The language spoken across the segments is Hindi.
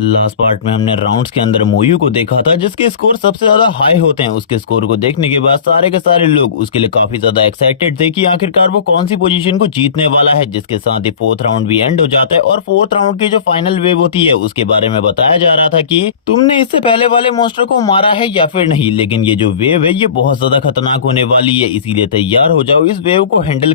लास्ट पार्ट में हमने राउंड्स के अंदर मोयू को देखा था जिसके स्कोर सबसे ज्यादा हाई होते हैं। उसके स्कोर को देखने के बाद सारे के सारे लोग उसके लिए काफी ज्यादा एक्साइटेड थे कि आखिरकार वो कौन सी पोजीशन को जीतने वाला है। जिसके साथ ही फोर्थ राउंड भी एंड हो जाता है और फोर्थ राउंड की जो फाइनल वेव होती है उसके बारे में बताया जा रहा था कि तुमने इससे पहले वाले मॉन्स्टर को मारा है या फिर नहीं, लेकिन ये जो वेव है ये बहुत ज्यादा खतरनाक होने वाली है, इसीलिए तैयार हो जाओ इस वेव को हैंडल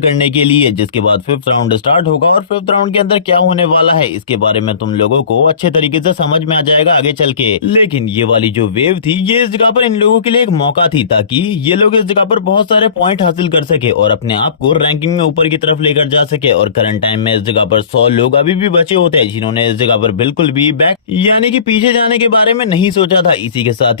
करने के लिए। जिसके बाद फिफ्थ राउंड स्टार्ट होगा और फिफ्थ राउंड के अंदर क्या होने वाला है इसके बारे में तुम लोगों को अच्छे तरीके से समझ में आ जाएगा आगे चल के। लेकिन ये वाली जो वेव थी ये इस जगह पर इन लोगों के लिए एक मौका थी ताकि ये लोग इस जगह पर बहुत सारे पॉइंट हासिल कर सके और अपने आप को रैंकिंग में ऊपर की तरफ लेकर जा सके। और करंट टाइम में इस जगह पर 100 लोग अभी भी बचे होते हैं जिन्होंने इस जगह पर बिल्कुल भी बैक यानी कि पीछे जाने के बारे में नहीं सोचा था। इसी के साथ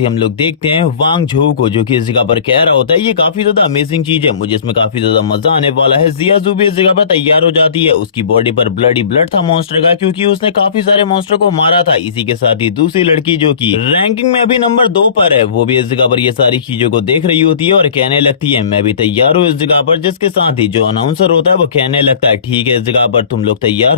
ही हम लोग देखते हैं वांग झो को, जो कि इस जगह पर कह रहा होता है ये काफी ज्यादा अमेजिंग चीज है, मुझे इसमें काफी ज्यादा मजा आने वाला है। जियाजू भी इस जगह पर तैयार हो जाती है, उसकी बॉडी पर ब्लड ही ब्लड था मॉन्स्टर का क्योंकि उसने काफी सारे मॉन्स्टर को मारा था। इसी के साथ ही दूसरी लड़की जो कि रैंकिंग में अभी नंबर 2 पर है वो भी इस जगह पर ये सारी चीजों को देख रही होती है और कहने लगती है मैं भी तैयार हूँ इस जगह पर। जिसके साथ ही जो अनाउंसर होता है वो कहने लगता है ठीक है इस जगह पर तुम लोग तैयार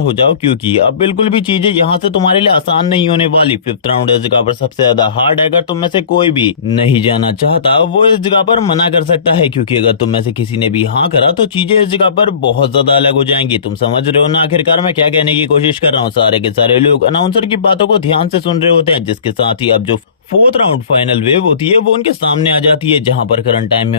हो जाओ क्योंकि अब बिल्कुल भी चीजें यहाँ से तुम्हारे लिए आसान नहीं होने वाली। फिफ्थ राउंड इस जगह पर सबसे ज्यादा हार्ड है, अगर तुम में से कोई भी नहीं जाना चाहता वो इस जगह पर मना कर सकता है क्योंकि अगर तुम में से किसी ने भी हाँ करा तो चीजें इस जगह पर बहुत ज्यादा अलग हो जाएंगी। तुम समझ रहे हो ना आखिरकार मैं क्या कहने की कोशिश कर रहा हूँ। सारे के सारे लोग अनाउंसर की बातों को ध्यान से सुन रहे होते हैं। जिसके साथ ही अब जो फोर्थ राउंड फाइनल वेव होती है वो उनके सामने आ जाती है जहां पर करंट टाइम में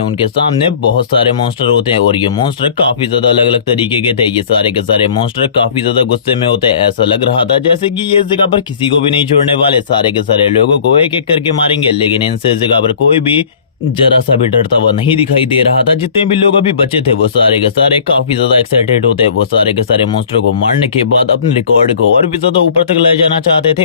उनके सामने बहुत सारे मॉन्स्टर होते हैं और ये मॉन्स्टर काफी ज्यादा अलग अलग तरीके के थे। ये सारे के सारे मॉन्स्टर काफी ज्यादा गुस्से में होते हैं, ऐसा लग रहा था जैसे कि ये इस जगह पर किसी को भी नहीं छोड़ने वाले, सारे के सारे लोगों को एक एक करके मारेंगे। लेकिन इनसे इस जगह पर कोई भी जरा सा भी डरता हुआ नहीं दिखाई दे रहा था। जितने भी लोग अभी बचे थे वो सारे के सारे काफी ज्यादा एक्साइटेड होते, वो सारे के सारे मॉन्स्टर को मारने के बाद अपने रिकॉर्ड को और भी ज्यादा ऊपर तक ले जाना चाहते थे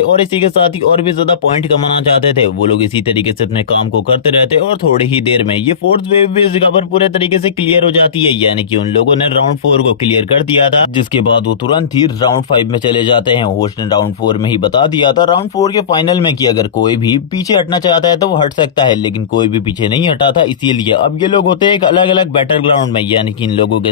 और इसी के साथ ही और भी ज्यादा पॉइंट कमाना चाहते थे। वो लोग इसी तरीके से अपने काम को करते रहते और थोड़ी ही देर में ये फोर्थ वेव भी इस जगह पर पूरे तरीके से क्लियर हो जाती है, यानी कि उन लोगों ने राउंड 4 को क्लियर कर दिया था। जिसके बाद वो तुरंत ही राउंड 5 में चले जाते हैं। होस्ट ने राउंड 4 में ही बता दिया था राउंड 4 के फाइनल में कि अगर कोई भी पीछे हटना चाहता है तो वो हट सकता है, लेकिन कोई भी पीछे नहीं हटा था। इसीलिए अब ये लोग होते हैं एक अलग अलग बैटल ग्राउंड में, यानी कि इन लोगों के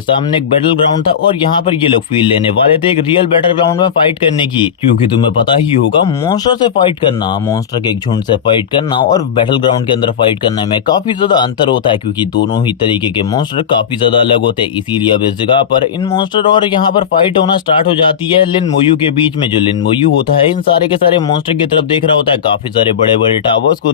सामने एक बैटल ग्राउंड था और यहाँ पर ये लोग फील लेने वाले थे एक रियल बैटल ग्राउंड में फाइट करने की। क्योंकि तुम्हें पता ही होगा मॉन्स्टर से फाइट करना, मॉन्स्टर के एक झुंड से फाइट करना और बैटल ग्राउंड के अंदर फाइट करने में काफी ज्यादा अंतर होता है क्योंकि दोनों ही तरीके के मॉन्स्टर काफी ज्यादा अलग होते हैं। इसीलिए अब इस जगह पर इन मॉन्स्टर और यहाँ पर फाइट होना स्टार्ट हो जाती है लिन मोयू के बीच में। जो लिन मोयू होता है इन सारे के सारे मॉन्स्टर की तरफ देख रहा होता है, काफी सारे बड़े बड़े टावर्स को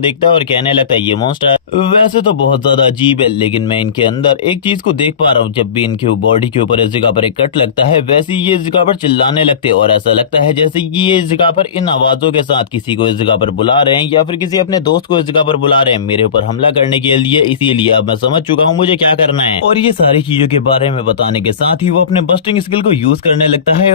देखता है और कहने लगता है ये मॉन्स्टर वैसे तो बहुत ज्यादा अजीब है लेकिन मैं इनके अंदर एक चीज को देख पा रहा हूँ, जब भी इनके बॉडी के ऊपर इस जगह पर एक कट लगता है वैसे ही ये इस जगह पर चिल्लाने लगते और ऐसा लगता है जैसे कि ये इस जगह पर इन आवाजों के साथ किसी को इस जगह पर बुला रहे हैं या फिर किसी अपने दोस्त को इस जगह पर बुला रहे हैं मेरे ऊपर हमला करने के लिए। इसीलिए अब मैं समझ चुका हूँ मुझे क्या करना है और ये सारी चीजों के बारे में बताने के साथ ही वो अपने बस्टिंग स्किल को यूज करने लगता है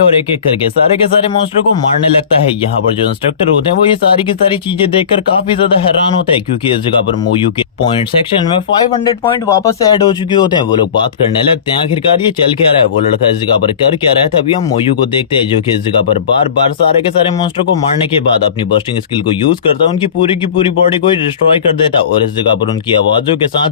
और एक एक करके सारे के सारे मॉन्स्टर को मारने लगता है। यहाँ पर जो इंस्ट्रक्टर होते हैं वो ये सारी की सारी चीजें देखकर काफी ज्यादा हैरान होते हैं क्योंकि इस जगह पर मोयू के पॉइंट सेक्शन में 500 पॉइंट वापस से ऐड हो चुके होते हैं। वो लोग बात करने लगते हैं आखिरकार ये चल क्या रहा है, वो लड़का इस जगह पर कर क्या रहा है। तभी हम मोयू को देखते हैं जो कि इस जगह पर बार बार सारे के सारे मॉन्स्टर को मारने के बाद अपनी बस्टिंग स्किल को यूज करता, उनकी पूरी की पूरी बॉडी को डिस्ट्रॉय कर देता और इस जगह पर उनकी आवाजों के साथ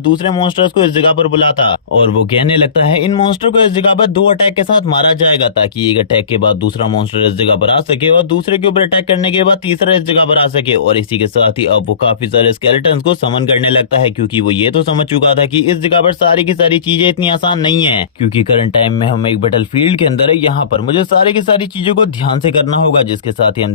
दूसरे मॉन्स्टर्स को इस जगह पर बुलाता और वो कहने लगता है इन मॉन्स्टर को इस जगह पर 2 अटैक के साथ मारा जाएगा ताकि एक अटैक के बाद दूसरा मॉन्स्टर इस जगह पर आ सके और दूसरे के ऊपर अटैक करने के बाद तीसरा इस जगह पर आ सके। और इसी के साथ ही अब वो काफी सारे स्केलेटन्स को समन करने लगता है क्योंकि वो ये तो समझ चुका था कि इस जगह पर सारी की सारी चीजें इतनी आसान नहीं है क्योंकि करंट टाइम में हम एक बैटल फील्ड के अंदर है, यहाँ पर मुझे सारी की सारी चीजों को ध्यान से करना होगा। जिसके साथ ही हम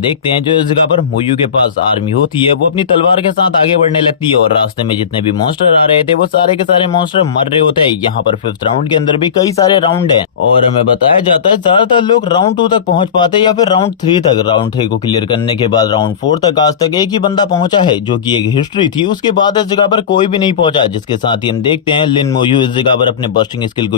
देखते हैं जो इस जगह पर मोयू के पास आर्मी होती है वो अपनी तलवार के साथ आगे बढ़ने लगती है और रास्ते में जितने भी मॉन्स्टर आ रहे थे वो सारे के सारे मॉन्स्टर मर रहे होते हैं। यहाँ पर फिफ्थ राउंड के अंदर भी कई सारे राउंड है और हमें बताया जाता है ज्यादातर लोग राउंड 2 तक पहुंच पाते या फिर राउंड 3 तक। राउंड 3 को क्लियर करने के बाद राउंड 4 तक आज तक एक ही बंदा पहुंचा है जो कि एक हिस्ट्री थी, उसके बाद इस जगह पर कोई भी नहीं पहुंचा। जिसके साथ ही हम देखते हैं लिन मोयू इस जगह पर अपने बस्टिंग स्किल को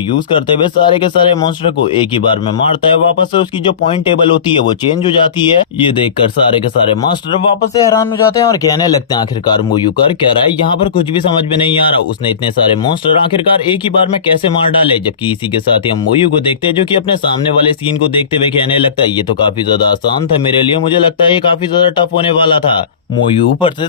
यूज करते हुए सारे के सारे मॉन्स्टर को एक ही बार में मारता है। वापस से उसकी जो पॉइंट टेबल होती है वो चेंज हो जाती है। ये देखकर सारे के सारे मास्टर वापस से हैरान हो जाते हैं और कहने लगते हैं आखिरकार मोयू कर क्या रहा है, यहाँ पर कुछ भी समझ में नहीं आ रहा, उसने इतने सारे मॉन्स्टर आखिरकार एक ही बार में कैसे मार डाले। जबकि इसी के साथ ही हम मोयू को देखते हैं जो कि अपने सामने वाले सीन को देखते हुए कहने लगता है ये तो काफी ज्यादा आसान था मेरे लिए, मुझे लगता है ये काफी ज्यादा टफ होने वाला था। मोयू ऊपर से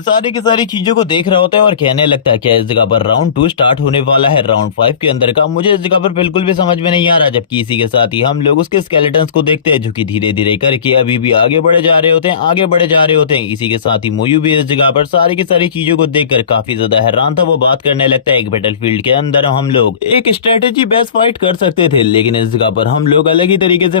सारी की सारी चीजों को देख रहा होता है और कहने लगता है क्या इस जगह पर राउंड 2 स्टार्ट होने वाला है राउंड 5 के अंदर का। मुझे इस जगह पर बिल्कुल भी समझ में नहीं आ रहा। जबकि इसी के साथ ही हम लोग उसके स्केलेटन्स को देखते हैं जो कि धीरे धीरे करके अभी भी आगे बढ़े जा रहे होते हैं, आगे बढ़े जा रहे होते हैं। इसी के साथ ही मोयू भी इस जगह पर सारी की सारी चीजों को देखकर काफी ज्यादा हैरान था। वो बात करने लगता है एक बैटलफील्ड के अंदर हम लोग एक स्ट्रेटेजी बेस्ड फाइट कर सकते थे, लेकिन इस जगह पर हम लोग अलग ही तरीके से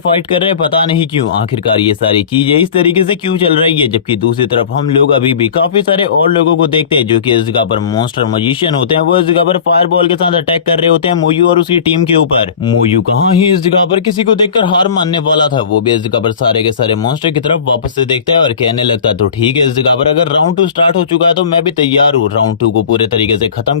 फाइट कर रहे हैं। पता नहीं क्यों, आखिरकार ये सारी चीजें इस तरीके से क्यों चल रही है। जबकि दूसरी तरफ हम लोग अभी भी काफी सारे और लोगों को देखते हैं जो कि इस जगह पर मॉन्स्टर मजिशियन होते हैं। वो इस जगह पर फायरबॉल के साथ अटैक कर रहे होते हैं मोयू और उसकी टीम के ऊपर। मोयू कहाँ ही इस जगह पर किसी को देखकर हार मानने वाला था। वो भी इस जगह पर सारे के सारे मॉन्स्टर की तरफ वापस से देखता है और कहने लगता है तो ठीक है, इस जगह पर अगर राउंड 2 स्टार्ट हो चुका है तो मैं भी तैयार हूँ राउंड 2 को पूरे तरीके से खत्म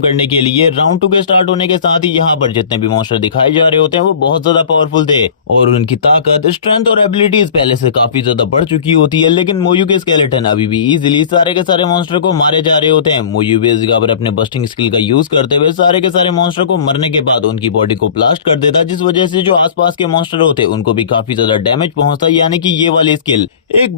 करने के लिए। राउंड 2 के स्टार्ट होने के साथ ही यहाँ पर जितने भी मॉन्स्टर दिखाए जा रहे होते हैं वो बहुत ज्यादा पावरफुल थे और उनकी ताकत, स्ट्रेंथ और एबिलिटीज पहले से काफी ज्यादा बढ़ चुकी होती है। लेकिन मोयू के स्केलेटन अभी भी इजीली सारे के सारे मॉन्स्टर को मारे जा रहे होते हैं। मोयू भी इस जगह पर अपने बस्टिंग स्किल का यूज करते हुए सारे के सारे मॉन्स्टर को मरने के बाद उनकी बॉडी को ब्लास्ट कर देता, जिस वजह से जो आसपास के मॉन्स्टर होते उनको भी काफी ज्यादा डैमेज पहुंचता। यानी कि ये वाली स्किल एक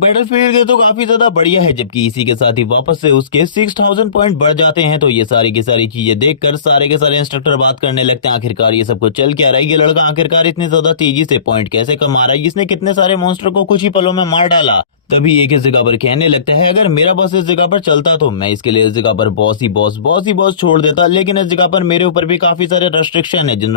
बैटलफील्ड के तो काफी ज्यादा बढ़िया है। जबकि इसी के साथ ही वापस से उसके 6000 पॉइंट बढ़ जाते हैं। तो ये सारी की सारी चीजें देखकर सारे के सारे इंस्ट्रक्टर बात करने लगते हैं आखिरकार ये सब कुछ चल क्या रहा है, ये लड़का आखिरकार इतनी ज्यादा तेजी से पॉइंट कैसे कमा रहा है, इसने कितने सारे मॉन्स्टर को कुछ ही पलों में मार डाला। तभी एक इस जगह पर कहने लगता है अगर मेरा बॉस इस जगह पर चलता तो मैं इसके लिए इस जगह पर बॉस छोड़ देता, लेकिन इस जगह पर मेरे ऊपर भी काफी सारे रेस्ट्रिक्शन है जिन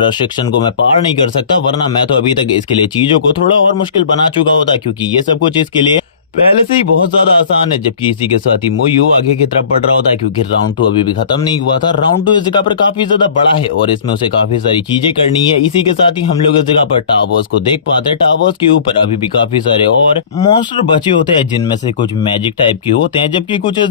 रेस्ट्रिक्शन को मैं पार नहीं कर सकता, वरना मैं तो अभी तक इसके लिए चीजों को थोड़ा और मुश्किल बना चुका होता, क्योंकि ये सब कुछ इसके लिए पहले से ही बहुत ज्यादा आसान है। जबकि इसी के साथ ही मोयू आगे की तरफ बढ़ रहा होता है क्योंकि राउंड 2 अभी भी खत्म नहीं हुआ था। राउंड 2 इस जगह पर काफी ज्यादा बड़ा है और इसमें उसे काफी सारी चीजें करनी है। इसी के साथ ही हम लोग इस जगह पर टावर्स को देख पाते हैं। टावर्स के ऊपर अभी भी काफी सारे और मॉन्स्टर बचे होते हैं जिनमें से कुछ मैजिक टाइप के होते हैं, जबकि कुछ इस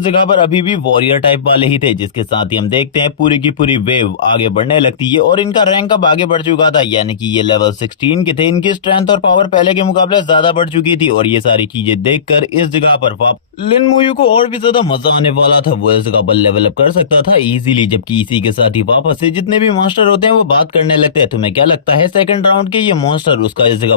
जगह पर अभी भी वॉरियर टाइप वाले ही थे। जिसके साथ ही हम देखते हैं पूरी की पूरी वेव आगे बढ़ने लगती है और इनका रैंक अब आगे बढ़ चुका था, यानी कि ये लेवल 16 के थे। इनकी स्ट्रेंथ और पावर पहले के मुकाबले ज्यादा बढ़ चुकी थी और ये सारी चीजें देखकर इस जगह पर लिन मोयू को और भी ज्यादा मजा आने वाला था। वो इस जगह पर लेवल अप कर सकता था इजीली। जबकि इसी के साथ ही वापस से जितने भी मॉन्स्टर होते हैं वो बात करने लगते हैं। तुम्हें क्या लगता है सेकंड राउंड के ये मॉन्स्टर उसका इस जगह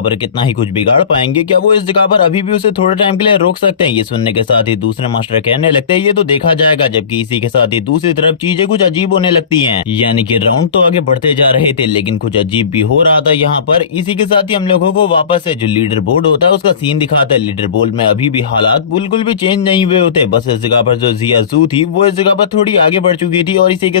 पर कितना ही कुछ बिगाड़ पाएंगे? क्या वो इस जगह पर अभी भी उसे थोड़े टाइम के लिए रोक सकते हैं? ये सुनने के साथ ही दूसरे मास्टर कहने लगते हैं ये तो देखा जाएगा। जबकि इसी के साथ ही दूसरी तरफ चीजें कुछ अजीब होने लगती है, यानी कि राउंड तो आगे बढ़ते जा रहे थे लेकिन कुछ अजीब भी हो रहा था यहाँ पर। इसी के साथ ही हम लोगों को वापस से जो लीडर बोर्ड होता है उसका सीन दिखाता है। लीडर बोर्ड में अभी भी हालात बिल्कुल भी चेंज नहीं हुए होते। बस इस जगह पर जो जियाजू थी वो इस जगह पर थोड़ी आगे बढ़ चुकी थी और इसी के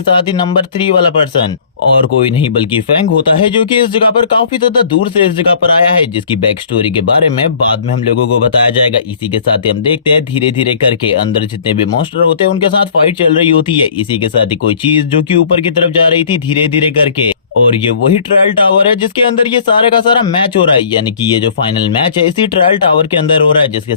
साथ ही नंबर 3 वाला पर्सन और कोई नहीं बल्कि फैंग होता है जो कि इस जगह पर काफी ज्यादा दूर से इस जगह पर आया है, जिसकी बैक स्टोरी के बारे में बाद में हम लोगों को बताया जाएगा। इसी के साथ ही हम देखते हैं धीरे धीरे करके अंदर जितने भी मॉन्स्टर होते हैं उनके साथ फाइट चल रही होती है। इसी के साथ ही कोई चीज जो कि ऊपर की तरफ जा रही थी धीरे धीरे करके, और ये वही ट्रायल टावर है जिसके अंदर ये सारे का सारा मैच हो रहा है, यानी कि ये जो फाइनल मैच है इसी ट्रायल टावर के अंदर हो रहा है। जिसके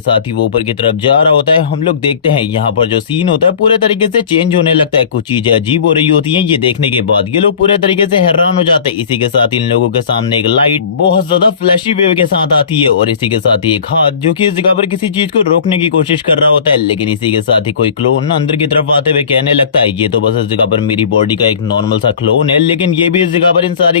साथ ही वो ऊपर की तरफ जा रहा होता है। हम लोग देखते हैं यहाँ पर जो सीन होता है पूरे तरीके से चेंज होने लगता है, कुछ चीजें अजीब हो रही होती हैं। ये देखने के बाद ये लोग पूरे तरीके से हैरान हो जाते हैं। इसी के साथ इन लोगों के सामने एक लाइट बहुत ज्यादा फ्लैशी वेव के साथ आती है और इसी के साथ ही एक हाथ जो कि इस जगह पर किसी चीज को रोकने की कोशिश कर रहा होता है। लेकिन इसी के साथ ही कोई क्लोन अंदर की तरफ आते हुए कहने लगता है ये तो बस इस जगह पर मेरी बॉडी का एक नॉर्मल सा क्लोन है, लेकिन ये भी इस जगह पर इन सारी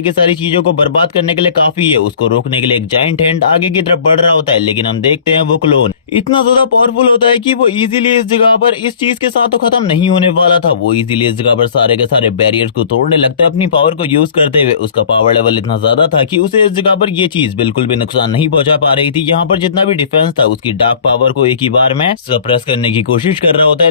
की सारी चीजों को बर्बाद करने के लिए काफी है। उसको रोकने के लिए एक जायंट हैंड आगे की तरफ बढ़ रहा होता है। लेकिन हम देखते हैं वो क्लोन इतना ज्यादा पावरफुल होता है कि वो इजीली इस जगह पर इस चीज के साथ तो खत्म नहीं होने वाला था। वो इजीली इस जगह पर सारे के सारे बैरियर्स को तोड़ने लगता है अपनी पावर को यूज करते हुए। उसका पावर लेवल इतना ज्यादा था कि उसे इस जगह पर ये चीज बिल्कुल भी नुकसान नहीं पहुंचा पा रही थी। यहाँ पर जितना भी डिफेंस था उसकी डार्क पावर को एक ही बार में सप्रेस करने की कोशिश कर रहा होता है,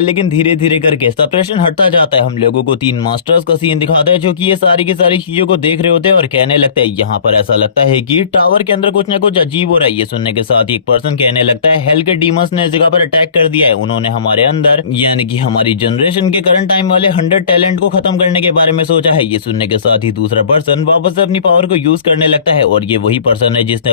लेकिन धीरे धीरे करके सप्रेशन हटता जाता है। हम लोगों को 3 मास्टर्स का सीन दिखाता है जो कि ये सारी की सारी चीजों को देख रहे होते हैं और कहने लगता है यहाँ पर ऐसा लगता है कि टावर के अंदर कुछ न कुछ अजीब हो रहा है। ये सुनने के साथ ही एक पर्सन कहने लगता है हेल के डीमंस ने इस जगह पर अटैक कर दिया है। उन्होंने हमारे अंदर यानी कि हमारी जनरेशन के करंट टाइम वाले 100 टैलेंट को खत्म करने के बारे में सोचा है। ये सुनने के साथ ही दूसरा पर्सन वापस से अपनी पावर को यूज करने लगता है और ये वही पर्सन है जिसने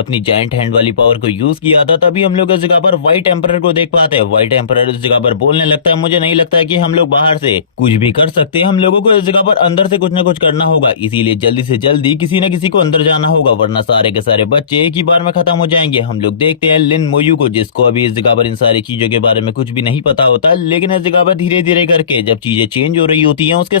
अपनी जायंट हैंड वाली पावर को यूज किया था। तभी हम लोग इस जगह पर व्हाइट एम्परर को देख पाते हैं। व्हाइट एम्परर इस जगह पर बोलने लगता है मुझे नहीं लगता है कि हम लोग बाहर से कुछ भी कर सकते हैं, हम लोगों को इस जगह पर अंदर से कुछ न कुछ करना होगा। इसीलिए जल्दी से जल्दी किसी न किसी को अंदर जाना होगा, वरना सारे के सारे बच्चे एक ही बार में खत्म हो जाएंगे। हम लोग देखते हैं लिन मोयू को, जिसको अभी इस जगह पर इन सारी चीजों के बारे में कुछ भी नहीं पता होता, लेकिन इस जगह पर धीरे धीरे करके जब चीजें चेंज हो रही होती हैं, उसके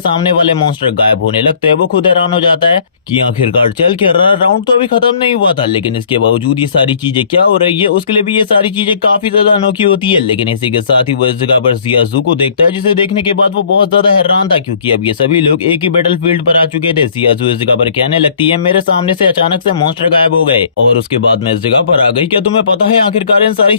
सामने वाले मॉन्स्टर गायब होने लगते हैं। वो खुद हैरान हो जाता है कि आखिरकार चल क्या रहा, राउंड तो अभी खत्म नहीं हुआ था, लेकिन इसके बावजूद ये सारी चीजें क्या हो रही है। उसके लिए भी ये सारी चीजें काफी ज्यादा अनोखी होती है। लेकिन इसी के साथ ही वो इस जगह पर जियाजू को देखता है, जिसे देखने के बाद वो बहुत ज्यादा हैरान था, क्योंकि अब ये सभी लोग एक ही बैटलफील्ड पर आ चुके थे। जियाजू इस जगह पर कहने लगती है, मेरे सामने से अचानक से मॉन्स्टर गायब हो गए और उसके बाद मैं इस जगह पर आ गई। क्या तुम्हें पता है आखिरकार इन सारी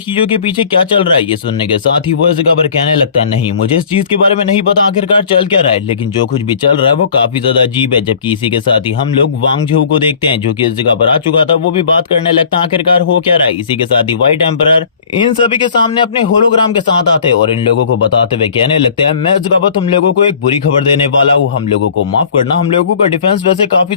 चीजों के पीछे क्या चल रहा है? ये सुनने के साथ ही वो इस जगह पर कहने लगता है, नहीं, मुझे इस चीज के बारे में नहीं पता आखिरकार चल क्या रहा है, लेकिन जो कुछ भी चल रहा है वो काफी ज्यादा अजीब है। जबकि इसी के साथ ही हम लोग वांग झू को देखते हैं, जो कि इस जगह पर आ चुका था। वो भी बात करने लगता है आखिरकार हो क्या रहा है। इसी के साथ ही व्हाइट एम्परर इन सभी के सामने अपने होलोग्राम के साथ आते हैं और इन लोगों को बताते हुए कहने लगते हैं, मैं इस जगह पर तुम लोगों को एक बुरी खबर देने वाला हूँ। हम लोगों को माफ करना, हम लोगों का डिफेंस वैसे काफी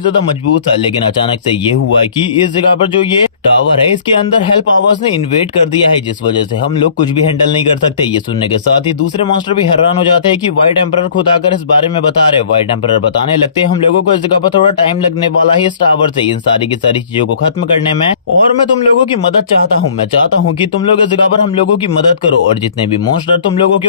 ज्यादा मजबूत था, लेकिन अचानक से ये हुआ है कि इस जगह पर जो ये टावर है, इसके अंदर हेल्प आवर्स ने इन्वेट कर दिया है, जिस वजह से हम लोग कुछ भी हैंडल नहीं कर सकते। ये सुनने के साथ ही दूसरे मास्टर भी हैरान हो जाते हैं कि व्हाइट एम्परर खुद आकर इस बारे में बता रहे। व्हाइट एम्परर बताने लगते हैं, हम लोगों को इस जगह पर थोड़ा टाइम लगने वाला है इस टावर से इन सारी की सारी चीजों को खत्म करने में, और मैं तुम लोगों की मदद चाहता हूँ। मैं चाहता हूँ कि तुम लोग इस जगह पर हम लोगों की मदद करो और जितने भी मॉन्स्टर तुम लोगों के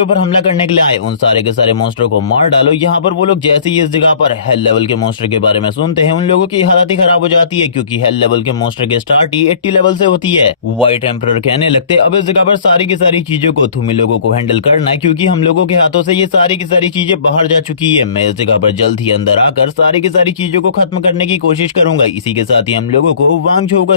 ऊपर हमला करने के लिए आए, उन सारे के सारे मॉन्स्टरों को मार डालो। यहाँ पर वो लोग जैसे ही इस जगह पर हेल लेवल के मॉन्स्टर के बारे में सुनते हैं, उन लोगों की हालत ही खराब हो जाती है, क्योंकि हेल लेवल के मॉन्स्टर की स्टार्ट ही 80 लेवल से होती है। व्हाइट एम्परर कहने लगते, अब इस जगह पर सारी की सारी चीजों को तुम्हें लोगों को हैंडल करना है, क्योंकि हम लोगों के हाथों से ये सारी की सारी चीजें बाहर जा चुकी है। मैं इस जगह पर जल्द ही अंदर आकर सारी की सारी चीजों को खत्म करने की कोशिश करूंगा। इसी के साथ ही हम लोगों को वांग झो का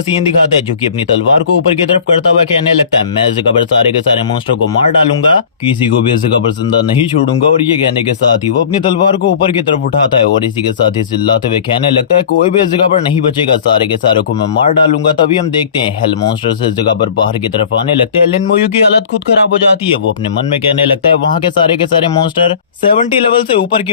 सीन दिखाता है, जो कि अपनी तलवार को ऊपर की तरफ करता हुआ कहने लगता है, मैं इस जगह पर सारे के सारे मॉन्स्टर को मार डालूंगा, किसी को भी इस जगह पर जिंदा नहीं छोड़ूंगा। और ये कहने के साथ ही वो अपनी तलवार को ऊपर की तरफ उठाता है और इसी के साथ ही चिल्लाते हुए कहने लगता है, कोई भी इस जगह पर नहीं बचेगा, सारे के सारे को मैं मार डालूंगा। तभी हम देखते हैं हेल मॉन्स्टर से इस जगह पर बाहर की तरफ आने लगते हैं। लिन मोयू की हालत खुद खराब हो जाती है। वो अपने मन में कहने लगता है, वहाँ के सारे मॉन्स्टर 70 लेवल से ऊपर के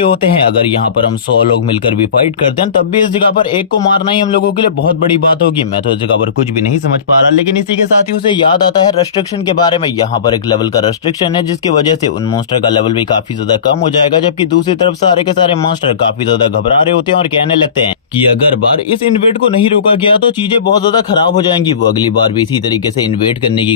होते हैं। अगर यहाँ पर हम 100 लोग मिलकर भी फाइट करते हैं, तब भी इस जगह पर एक को मारना ही हम लोगों के लिए बहुत बड़ी बात होगी। मैं तो इस जगह पर कुछ भी नहीं समझ पा रहा, लेकिन इसी के साथ ही उसे याद आता है रेस्ट्रिक्शन के बारे में। यहाँ पर एक लेवल का रेस्ट्रिक्शन है, जिसकी वजह से उन मॉन्स्टर का लेवल भी काफी ज्यादा कम हो जाएगा। जबकि दूसरी तरफ सारे के सारे मॉन्स्टर काफी ज्यादा घबरा रहे होते हैं और कहने लगते हैं कि अगर बार इस इन्वेट को नहीं रोका गया तो चीजें बहुत ज्यादा खराब हो जाएंगी। वो अगली बार भी इसी तरीके से इन्वेट करने की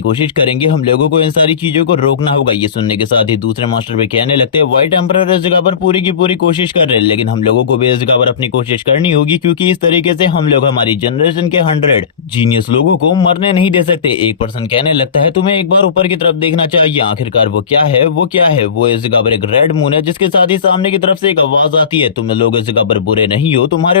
कोशिश करेंगे। हम लोगों को इन सारी चीजों को रोकना होगा। ये सुनने के साथ ही दूसरे मास्टर भी कहने लगते हैं, व्हाइट एम्परर इस जगह पर पूरी की पूरी कोशिश कर रहे हैं, लेकिन हम लोगों को भी इस जगह पर अपनी कोशिश करनी होगी, क्योंकि इस तरीके से हम लोग हमारी जनरेशन के 100 जीनियस लोगों को मरने नहीं दे सकते। एक पर्सन कहने लगता है, तुम्हें एक बार ऊपर की तरफ देखना चाहिए, आखिरकार वो क्या है, वो क्या है। वो इस जगह पर एक रेड मून है, जिसके साथ ही सामने की तरफ से एक आवाज आती है, तुम लोग इस जगह पर बुरे नहीं हो, तुम्हारे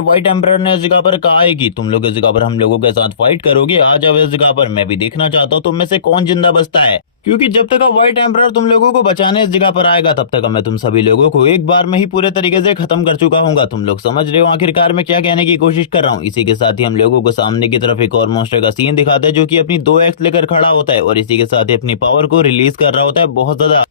व्हाइट एम्परर ने इस जगह पर कहा है कि तुम लोग इस जगह पर हम लोगों के साथ फाइट करोगे। आ जाओ इस जगह पर, मैं भी देखना चाहता हूँ तुम में से कौन जिंदा बचता है, क्योंकि जब तक व्हाइट एम्परर तुम लोगों को बचाने इस जगह पर आएगा, तब तक मैं तुम सभी लोगों को एक बार में ही पूरे तरीके से खत्म कर चुका हूँ। तुम लोग समझ रहे हो आखिरकार मैं क्या कहने की कोशिश कर रहा हूँ। इसी के साथ ही हम लोगों को सामने की तरफ एक और मॉन्स्टर का सीन दिखाता है, जो कि अपनी 2 एक्स लेकर खड़ा होता है और इसी के साथ ही अपनी पावर को रिलीज कर रहा होता है बहुत ज्यादा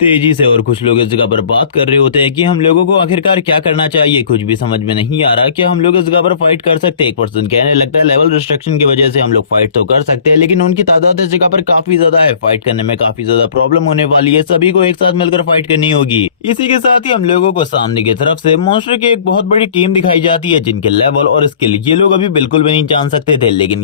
तेजी से। और कुछ लोग इस जगह पर बात कर रहे होते हैं कि हम लोगों को आखिरकार क्या करना चाहिए, कुछ भी समझ में नहीं आ रहा कि हम लोग इस जगह पर फाइट कर सकते हैं। एक पर्सन कहने लगता है, लेवल रिस्ट्रिक्शन की वजह से हम लोग फाइट तो कर सकते हैं, लेकिन उनकी तादाद इस जगह पर काफी ज्यादा है, फाइट करने में काफी ज्यादा प्रॉब्लम होने वाली है, सभी को एक साथ मिलकर फाइट करनी होगी। इसी के साथ ही हम लोगों को सामने की तरफ से मॉन्स्टर की एक बहुत बड़ी टीम दिखाई जाती है, जिनके लेवल और स्किल ये लोग अभी बिल्कुल भी नहीं जान सकते थे, लेकिन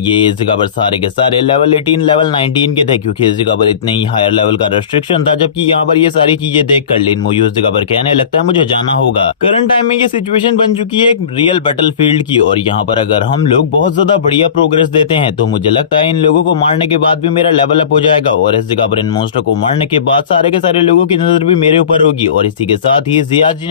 ये इस जगह पर सारे के सारे लेवल 18 लेवल 19 के थे, क्योंकि इस जगह पर इतने ही हायर लेवल का रेस्ट्रिक्शन था। जबकि यहाँ पर ये सारी चीजें देखकर लिन मोयू इस जगह पर कहने लगता है, मुझे जाना होगा। करंट टाइम में ये सिचुएशन बन चुकी है एक रियल बैटलफील्ड की, और यहाँ पर अगर हम लोग बहुत ज्यादा बढ़िया प्रोग्रेस देते हैं तो मुझे लगता है इन लोगों को मारने के बाद भी मेरा लेवल अप हो जाएगा, और इस जगह पर इन मॉन्स्टर को मारने के बाद सारे के सारे लोगों की नजर भी मेरे ऊपर होगी, और इसी के साथ ही जियाजिन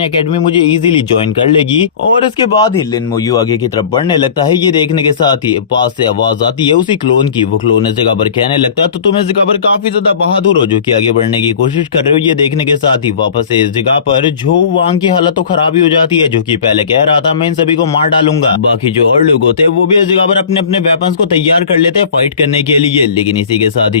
एकेडमी मुझे इजीली ज्वाइन कर लेगी। और इसके बाद ही लिन मोयू आगे की तरफ बढ़ने लगता है। ये देखने के साथ ही पास से आवाज आती है उसी क्लोन की। वो क्लोन इस जगह पर कहने लगता है, तो तुम इस जगह पर काफी ज्यादा बहादुर हो, जो कि आगे बढ़ने की कोशिश कर रहे हो। ये देखने के साथ ही वापस से इस जगह पर झो वांग की हालत तो खराब ही हो जाती है, जो कि पहले कह रहा था मैं इन सभी को मार डालूंगा। बाकी जो और लोग होते हैं वो भी इस जगह पर अपने अपने वेपन्स को तैयार कर लेते हैं फाइट करने के लिए, लेकिन इसी के साथ ही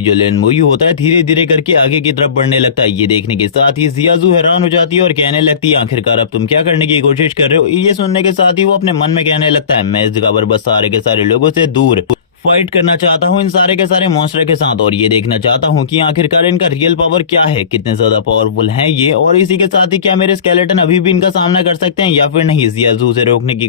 जो लिन मोयू होता है धीरे धीरे करके आगे की तरफ बढ़ने लगता है। ये देखने के साथ ही जियाजू हैरान हो जाती है और कहने लगती है, आखिरकार अब तुम क्या करने की कोशिश कर रहे हो। ये सुनने के साथ ही वो अपने मन में कहने लगता है, मैं इस जगह पर बस सारे के सारे लोगों से दूर फाइट करना चाहता हूँ इन सारे के सारे मॉन्स्टर के साथ और ये देखना चाहता हूँ कि आखिरकार इनका रियल पावर क्या है, कितने ज्यादा पावरफुल हैं ये, और इसी के साथ ही क्या मेरे स्केलेटन अभी भी इनका सामना कर सकते हैं या फिर नहीं। जियाजू से रोकने की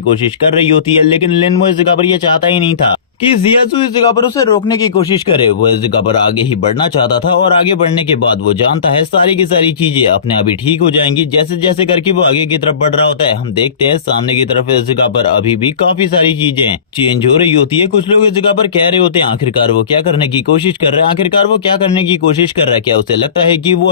कोशिश कर रही होती है, लेकिन लिनमो इस जगह पर ये चाहता ही नहीं था कि जियाजू इस जगह पर उसे रोकने की कोशिश करे। वो इस जगह पर आगे ही बढ़ना चाहता था और आगे बढ़ने के बाद वो जानता है सारी की सारी चीजें अपने आप ही ठीक हो जाएंगी। जैसे जैसे करके वो आगे की तरफ बढ़ रहा होता है, हम देखते हैं सामने की तरफ इस जगह पर अभी भी काफी सारी चीजें चेंज हो रही होती है। कुछ लोग इस जगह पर कह रहे होते हैं आखिरकार वो क्या करने की कोशिश कर रहा है, आखिरकार वो क्या करने की कोशिश कर रहा है, क्या उसे लगता है कि वो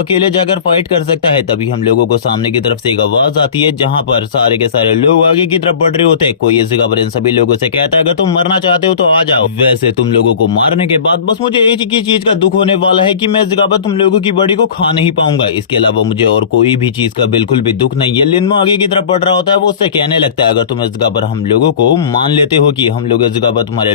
अकेले जाकर फाइट कर सकता है। तभी हम लोगों को सामने की तरफ से एक आवाज आती है जहां पर सारे के सारे लोग आगे की तरफ बढ़ रहे होते हैं। कोई इस जगह पर इन सभी लोगों से कहता है अगर तुम मरना चाहते हो तो आ जाओ। वैसे तुम लोगों को मारने के बाद बस मुझे एक ही चीज का दुख होने वाला है कि मैं इस जगह पर तुम लोगों की बॉडी को खा नहीं पाऊंगा। इसके अलावा मुझे और कोई भी चीज का बिल्कुल भी दुख नहीं है। लिनमो आगे की तरफ बढ़ रहा होता है, वो उससे कहने लगता है अगर तुम इस जगह पर हम लोगों को मान लेते हो कि हम लोग इस जगह पर तुम्हारे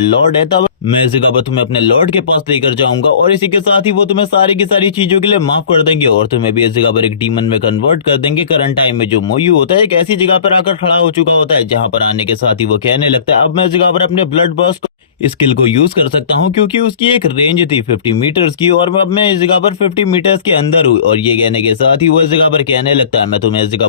लॉर्ड है, तब मैं इस जगह पर तुम्हें अपने लॉर्ड के पास लेकर जाऊंगा और इसी के साथ ही वो तुम्हें सारी की सारी चीजों के लिए माफ कर देंगे और तुम्हें भी इस जगह पर एक डीमन में कन्वर्ट कर देंगे। करंट टाइम में जो मोयू होता है एक ऐसी जगह पर आकर खड़ा हो चुका होता है जहां पर आने के साथ ही वो कहने लगता है अब मैं इस जगह पर अपने ब्लड बर्स्ट स्किल को यूज कर सकता हूं क्योंकि उसकी एक रेंज थी 50 मीटर्स की और अब मैं इस जगह पर 50 मीटर्स के अंदर हूं। और ये कहने के साथ ही वो इस जगह पर कहने लगता है मैं तुम्हें इस जगह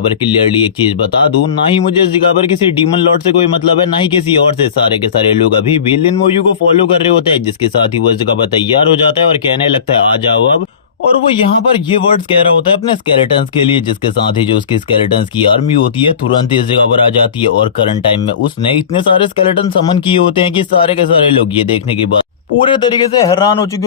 पर क्लियरली एक चीज बता दूं, ना ही मुझे इस जगह पर किसी डीमन लॉर्ड से कोई मतलब है, ना ही किसी और से। सारे के सारे लोग अभी भी लिनमोयू को फॉलो कर रहे होते हैं, जिसके साथ ही वो इस जगह पर तैयार हो जाता है और कहने लगता है आ जाओ अब। और वो यहाँ पर ये वर्ड्स कह रहा होता है अपने स्केलेटन्स के लिए, जिसके साथ ही जो उसकी स्केलेटन्स की आर्मी होती है तुरंत इस जगह पर आ जाती है। और करंट टाइम में उसने इतने सारे स्केलेटन समन किए होते हैं कि सारे के सारे लोग ये देखने के बाद पूरे तरीके से हैरान हो चुके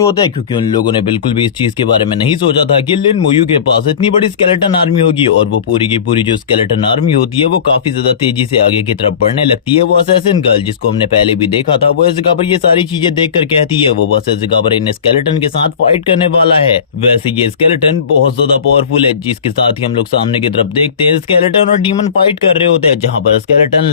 होते हैं, क्योंकि उन लोगों ने बिल्कुल भी इस चीज के बारे में नहीं सोचा था कि लिनमोयू के पास इतनी बड़ी स्केलेटन आर्मी होगी। और वो पूरी की पूरी जो स्केलेटन आर्मी होती है वो काफी ज्यादा तेजी से आगे की तरफ बढ़ने लगती है। वो असैसिन गर्ल जिसको हमने पहले भी देखा था, वो इस जगह पर ये सारी चीजें देखकर कहती है वो बस इस जगह पर इन स्केलेटन के साथ फाइट करने वाला है। वैसे ये स्केलेटन बहुत ज्यादा पावरफुल है, जिसके साथ ही हम लोग सामने की तरफ देखते हैं स्केलेटन और डीमन फाइट कर रहे होते हैं, जहां पर स्केलेटन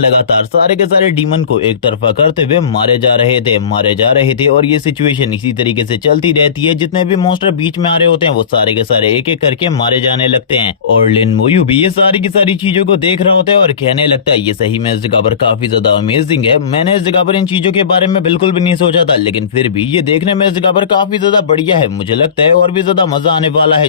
लगातार सारे के सारे डीमन को एक तरफा करते हुए मारे जा रहे थे। और ये सिचुएशन इसी तरीके से चलती रहती है, जितने भी मॉन्स्टर बीच में आ रहे होते हैं वो सारे के सारे एक एक करके मारे जाने लगते हैं। और लिनमोयू भी ये सारी की सारी चीजों को देख रहा होता है और कहने लगता है ये सही में इस जगह पर काफी ज्यादा अमेजिंग है, मैंने इस जगह पर इन चीजों के बारे में बिल्कुल भी नहीं सोचा था, लेकिन फिर भी ये देखने में इस जगह पर काफी ज्यादा बढ़िया है, मुझे लगता है और भी ज्यादा मजा आने वाला है।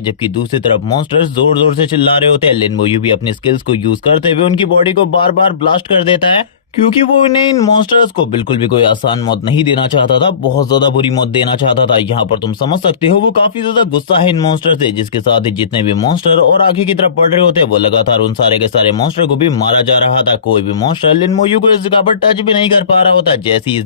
जबकि दूसरी तरफ मॉन्स्टर्स जोर जोर से चिल्ला रहे होते हैं। लिनमोयू भी अपनी स्किल्स को यूज करते हुए उनकी बॉडी को बार बार ब्लास्ट कर देता है, क्योंकि वो इन्हें इन मॉन्स्टर्स को बिल्कुल भी कोई आसान मौत नहीं देना चाहता था, बहुत ज्यादा बुरी मौत देना चाहता था। यहाँ पर तुम समझ सकते हो वो काफी ज्यादा गुस्सा है इन मॉन्स्टर से, जिसके साथ ही जितने भी मॉन्स्टर और आगे की तरफ बढ़ रहे होते हैं वो लगातार उन सारे के सारे मॉन्स्टर को भी मारा जा रहा था। कोई भी मॉन्स्टर लिनमोयू को इस जगह पर टच भी नहीं कर पा रहा होता। जैसे ही इस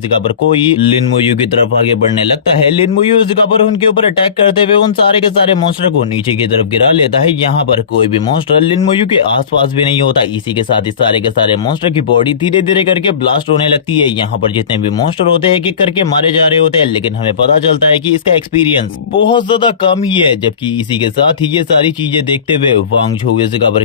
जगह पर कोई लिनमोयू की तरफ आगे बढ़ने लगता है, लिनमोयू इस जगह पर उनके ऊपर अटैक करते हुए उन सारे के सारे मॉन्स्टर को नीचे की तरफ गिरा लेता है। यहाँ पर कोई भी मॉन्स्टर लिनमोयू के आसपास भी नहीं होता। इसी के साथ ही सारे के सारे मॉन्स्टर की बॉडी धीरे धीरे करके ब्लास्ट होने लगती है। यहाँ पर जितने भी मॉन्स्टर होते हैं एक एक करके मारे जा रहे होते हैं, लेकिन हमें पता चलता है कि इसका एक्सपीरियंस बहुत ज्यादा कम ही है। जबकि इसी के साथ ही ये सारी चीजें देखते हुए वांग झो इस जगह पर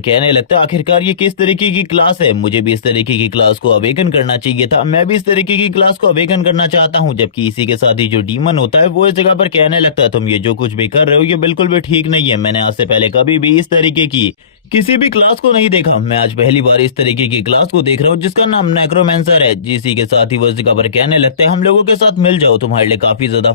कहने लगता है आखिरकार ये किस तरीके की क्लास है, मुझे भी इस तरीके की क्लास को अवेकन करना चाहिए था, मैं भी इस तरीके की क्लास को अवेकन करना चाहता हूँ। जबकि इसी के साथ ही जो डीमन होता है वो इस जगह पर कहने लगता है तुम ये जो कुछ भी कर रहे हो ये बिल्कुल भी ठीक नहीं है, मैंने आज से पहले कभी भी इस तरीके की किसी भी क्लास को नहीं देखा, मैं आज पहली बार इस तरीके की क्लास को देख रहा हूँ जिसका नाम नेक्रोमेंसर है। जिसी के साथ ही वो इस जगह पर कहने लगते हैं हम लोगों के साथ मिल जाओ, तुम्हारे लिए काफी ज्यादा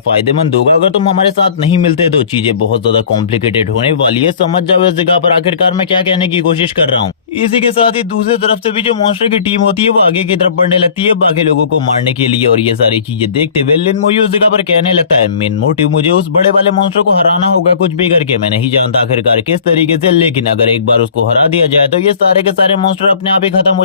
फायदेमंद होगा, अगर तुम हमारे साथ नहीं मिलते तो चीजें बहुत ज्यादा कॉम्प्लिकेटेड होने वाली है, समझ जाओ इस जगह पर आखिरकार मैं क्या कहने की कोशिश कर रहा हूँ। इसी के साथ ही दूसरी तरफ से भी जो मॉन्स्टर की टीम होती है वो आगे की तरफ बढ़ने लगती है बाकी लोगों को मारने के लिए। और ये सारी चीजें देखते हुए लिनमोयू उस जगह पर कहने लगता है मेन मोटिव मुझे उस बड़े वाले मॉन्स्टर को हराना होगा, कुछ भी करके मैं नहीं जानता आखिरकार किस तरीके से, लेकिन अगर एक बार उसको हरा दिया जाए तो ये सारे के सारे मॉन्स्टर अपने आप ही खत्म हो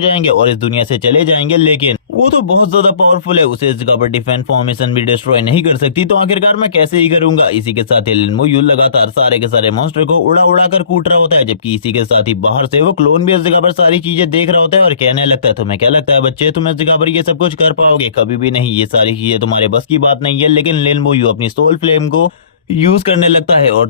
जाएंगे और इस दुनिया से चले जाएंगे। लेकिन वो तो बहुत ज्यादा पावरफुल है, उसे इस जगह पर डिफेंस फॉर्मेशन भी डिस्ट्रॉय नहीं कर सकती, तो आखिरकार मैं कैसे ही करूंगा। इसी के साथ ही लिनमोयू लगातार सारे के सारे मॉन्स्टर को उड़ा उड़ा कर कूट रहा होता है। जबकि इसी के साथ ही बाहर से वो क्लोन भी इस जगह पर सारी चीजें देख रहा होता है और कहने लगता है तुम्हें क्या लगता है बच्चे, तुम इस जगह पर ये सब कुछ कर पाओगे? कभी भी नहीं, ये सारी चीजें तुम्हारे बस की बात नहीं है। लेकिन लिनमोयू अपनी सोल फ्लेम को यूज करने लगता है। और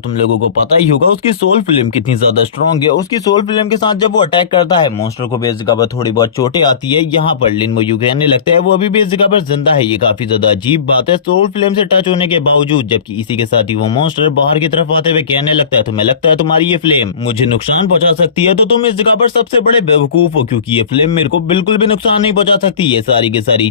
तुम लोगों को पता ही होगा उसकी सोल फिल्म कितनी ज्यादा स्ट्रांग है। उसकी सोल फिल्म के साथ जब वो अटैक करता है मॉन्स्टर को भी इस जगह पर थोड़ी बहुत चोटें आती है। यहाँ पर लिन मोयू कहने लगता है वो अभी भी इस जगह पर जिंदा है। ये काफी ज्यादा अजीब बात है सोल फिल्म से टच होने के बावजूद। जबकि इसी के साथ ही वो मॉन्स्टर बाहर की तरफ आते हुए कहने लगता है तुम्हें लगता है तुम्हारी ये फ्लेम मुझे नुकसान पहुंचा सकती है तो तुम इस जगह पर सबसे बड़े बेवकूफ हो, क्योंकि ये फ्लेम मेरे को बिल्कुल भी नुकसान नहीं पहुंचा सकती। ये सारी की सारी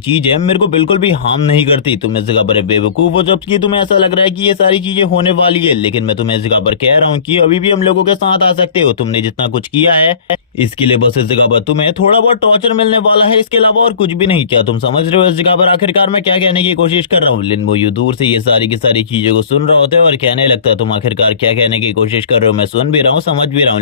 चीजें मेरे को बिल्कुल भी हार्म नहीं करती। तुम इस जगह पर बेवकूफ हो जबकि तुम्हें ऐसा लग रहा है कि ये सारी चीजें होने वाली है। लेकिन मैं तुम्हें इस जगह पर कह रहा हूँ कि अभी भी हम लोगों के साथ आ सकते हो। तुमने जितना कुछ किया है इसके लिए बस इस जगह पर तुम्हें थोड़ा बहुत टॉर्चर मिलने वाला है, इसके अलावा और कुछ भी नहीं। क्या तुम समझ रहे हो इस जगह पर आखिरकार मैं क्या कहने की कोशिश कर रहा हूँ? लिन मोयू दूर से ये सारी की सारी चीजों को सुन रहा होता है और कहने लगता है तुम आखिरकार क्या कहने की कोशिश कर रहे हो? मैं सुन भी रहा हूँ समझ भी रहा हूँ,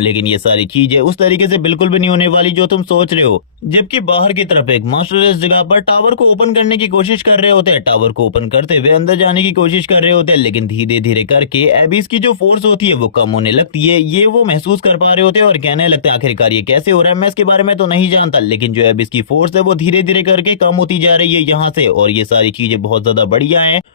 लेकिन ये सारी चीजें उस तरीके से बिल्कुल भी नहीं होने वाली जो तुम सोच रहे हो। जबकि बाहर की तरफ एक मास्टर इस जगह पर टावर को ओपन करने की कोशिश कर रहे होते हैं। टावर को ओपन करते हुए अंदर जाने की कोशिश कर रहे होते हैं, लेकिन धीरे धीरे करके एबिस की जो फोर्स होती है वो कम होने लगती है। ये वो महसूस कर पा रहे होते हैं और कहने लगते हैं आखिरकार ये कैसे हो रहा है, मैं इसके बारे में तो नहीं जानता, लेकिन जो एबिस की फोर्स है वो धीरे धीरे करके कम होती जा रही है यहाँ से। और ये सारी चीजें बहुत ज्यादा बढ़िया है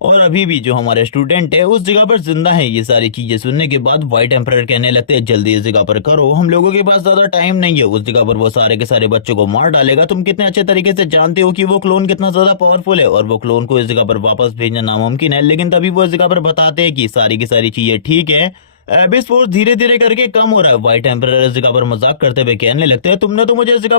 और अभी भी जो हमारे स्टूडेंट है उस जगह पर जिंदा है। ये सारी चीजें सुनने के बाद व्हाइट एम्परर कहने लगते हैं जल्दी इस जगह पर करो, हम लोगों के पास ज्यादा टाइम नहीं है। उस जगह पर वो सारे के सारे बच्चों को मार डालेगा। तुम कितने अच्छे तरीके से जानते हो कि वो क्लोन कितना ज्यादा पावरफुल है और वो क्लोन को इस जगह पर वापस भेजना नामुमकिन है। लेकिन तभी वो इस जगह पर बताते हैं कि सारी की सारी चीजें ठीक है, एबिस फोर्स धीरे धीरे करके कम हो रहा है। व्हाइट एम्परर इस जगह पर मजाक करते हुए कहने लगते हैं तुमने तो मुझे इस जगह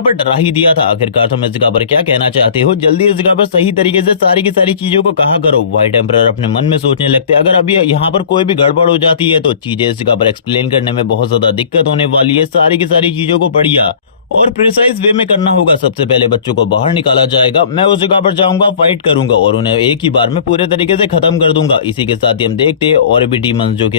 पर डरा ही दिया था, आखिरकार तुम इस जगह पर क्या कहना चाहते हो? जल्दी इस जगह पर सही तरीके से सारी की सारी चीजों को कहा करो। व्हाइट एम्परर अपने मन में सोचने लगते हैं अगर अभी यहाँ पर कोई भी गड़बड़ हो जाती है तो चीजें इस जगह पर एक्सप्लेन करने में बहुत ज्यादा दिक्कत होने वाली है। सारी की सारी चीजों को बढ़िया और प्रिसाइज वे में करना होगा। सबसे पहले बच्चों को बाहर निकाला जाएगा, मैं उस जगह पर जाऊंगा, फाइट करूंगा और उन्हें एक ही बार में पूरे तरीके से खत्म कर दूंगा। इसी के साथ ही हम देखते हैं और भी डीमंस जो कि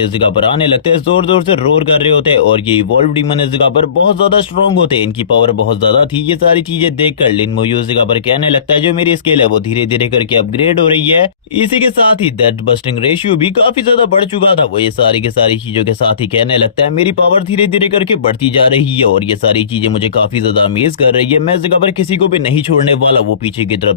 इस जगह पर आने लगते हैं, जोर जोर से रोर कर रहे होते हैं और ये इवॉल्व डीमन इस जगह पर बहुत ज्यादा स्ट्रॉन्ग होते हैं, इनकी पावर बहुत ज्यादा थी। ये सारी चीजें देखकर लिन मोयू इस जगह पर कहने लगता है जो मेरी स्केल है वो धीरे धीरे करके अपग्रेड हो रही है। इसी के साथ ही डेथ बस्टिंग रेशियो भी काफी ज्यादा बढ़ चुका था। वो ये सारी की सारी चीजों के साथ ही कहने लगता है मेरी पावर धीरे धीरे करके बढ़ती जा रही है और ये सारी चीजें मुझे काफी ज्यादा अमेज कर रही है। मैं इस जगह पर किसी को भी नहीं छोड़ने वाला। वो पीछे की तरफ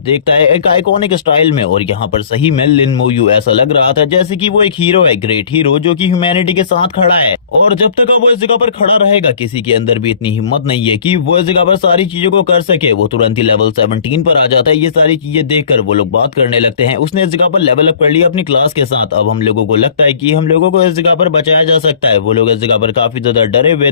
देखता है एक आइकॉनिक स्टाइल में और यहाँ पर सही में लिन मोयू ऐसा लग रहा था जैसे कि वो एक हीरो है, ग्रेट हीरो जो कि ह्यूमैनिटी के साथ खड़ा है। और जब तक वो इस जगह पर खड़ा रहेगा किसी के अंदर भी इतनी हिम्मत नहीं है कि वो इस जगह पर सारी चीजों को कर सके। वो तुरंत ही लेवल 17 पर आ जाता है। ये सारी चीजें देखकर वो लोग बात करने लगते हैं उसने इस जगह पर लेवल अप कर लिया अपनी क्लास के साथ। अब हम लोगों को लगता है कि हम लोगों को इस जगह पर बचाया जा सकता है। वो लोग इस जगह पर काफी ज्यादा डरे हुए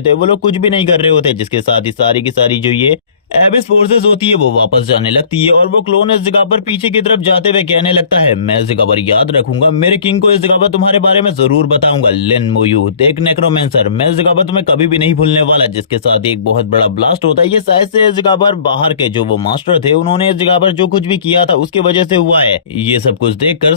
थे, वो लोग कुछ भी नहीं कर रहे होते, जिसके साथ ही सारी की सारी जो ये एबिस फोर्सेस होती है वो वापस जाने लगती है और वो क्लोन इस जगह पर पीछे की तरफ जाते हुए कहने लगता है मैं इस जगह पर याद रखूंगा, मेरे किंग को इस जगह पर तुम्हारे बारे में जरूर बताऊंगा। लिन मोयू देख नेक्रोमेंसर, मैं इस जगह पर तुम्हें कभी भी नहीं भूलने वाला। जिसके साथ एक बहुत बड़ा ब्लास्ट होता है। ये शायद से इस जगह पर बाहर के जो वो मास्टर थे उन्होंने इस जगह पर जो कुछ भी किया था उसकी वजह से हुआ है। ये सब कुछ देखकर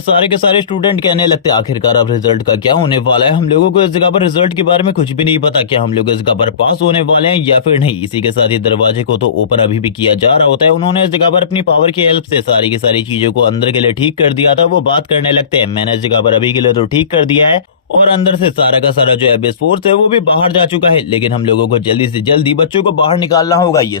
सारे के सारे स्टूडेंट कहने लगते हैं आखिरकार अब रिजल्ट का क्या होने वाला है? हम लोगों को इस जगह पर रिजल्ट के बारे में कुछ भी नहीं पता। क्या हम लोग इस जगह पर पास होने वाले हैं या फिर नहीं? इसी के साथ ही दरवाजे को तो ओपन अभी भी किया जा रहा होता है। उन्होंने इस जगह पर अपनी पावर की हेल्प से सारी की सारी चीजों को अंदर के लिए ठीक कर दिया था। वो बात करने लगते हैं मैंने इस जगह पर अभी के लिए तो ठीक कर दिया है और अंदर से सारा का सारा जो एबिस फोर्स है वो भी बाहर जा चुका है, लेकिन हम लोगों को जल्दी से जल्दी बच्चों को बाहर निकालना होगा। ये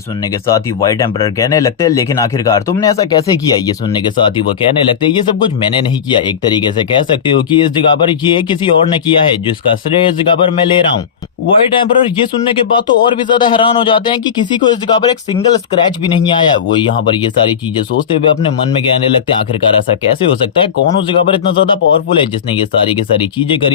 सुनने के साथ ही व्हाइट एम्परर कहने लगते हैं लेकिन आखिरकार तुमने ऐसा कैसे किया? ये सुनने के साथ ही वो कहने लगते हैं ये सब कुछ मैंने नहीं किया, एक तरीके से कह सकते हो कि इस जगह पर ये किसी और ने किया है जिसका श्रेय इस जगह पर मैं ले रहा हूँ। व्हाइट एम्परर ये सुनने के बाद तो और भी ज्यादा हैरान हो जाते हैं कि किसी को इस जगह पर एक सिंगल स्क्रैच भी नहीं आया। वो यहाँ पर ये सारी चीजें सोचते हुए अपने मन में कहने लगते हैं आखिरकार ऐसा कैसे हो सकता है? कौन उस जगह पर इतना ज्यादा पावरफुल है जिसने ये सारी की सारी चीजें करी?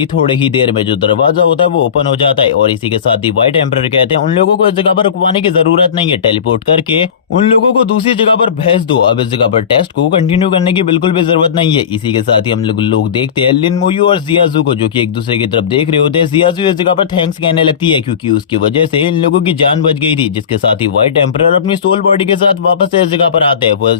थोड़े ही देर में जो दरवाजा होता है वो ओपन हो जाता है और इसी के साथ ही व्हाइट एम्परर कहते हैं उन लोगों को इस जगह पर रुकवाने की जरूरत नहीं है, टेलीपोर्ट करके उन लोगों को दूसरी जगह पर भेज दो। अब इस जगह पर टेस्ट को कंटिन्यू करने की बिल्कुल भी जरूरत नहीं है। इसी के साथ ही हम लोग देखते हैं लिन मोयू और जियाजू को जो कि एक दूसरे की तरफ देख रहे होते हैं। जियाजू इस जगह पर थैंक्स कहने लगती है क्योंकि उसकी वजह से इन लोगों की जान बच गई थी। जिसके साथ ही व्हाइट एम्परर अपनी सोल बॉडी के साथ वापस से इस जगह पर आते हैं। वो इस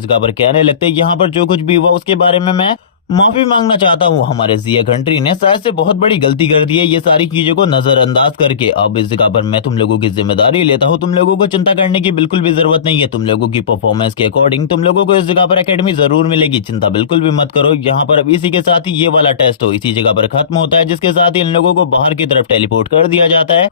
जगह पर कहने लगते हैं यहाँ पर जो कुछ भी हुआ उसके बारे में मैं माफी मांगना चाहता हूँ। हमारे जिया कंट्री ने शायद से बहुत बड़ी गलती कर दी है ये सारी चीजों को नजरअंदाज करके। अब इस जगह पर मैं तुम लोगों की जिम्मेदारी लेता हूँ। तुम लोगों को चिंता करने की बिल्कुल भी जरूरत नहीं है। तुम लोगों की परफॉर्मेंस के अकॉर्डिंग तुम लोगों को इस जगह पर एकेडमी जरूर मिलेगी, चिंता बिल्कुल भी मत करो। यहाँ पर अब इसी के साथ ही ये वाला टेस्ट हो इसी जगह पर खत्म होता है, जिसके साथ ही इन लोगों को बाहर की तरफ टेलीपोर्ट कर दिया जाता है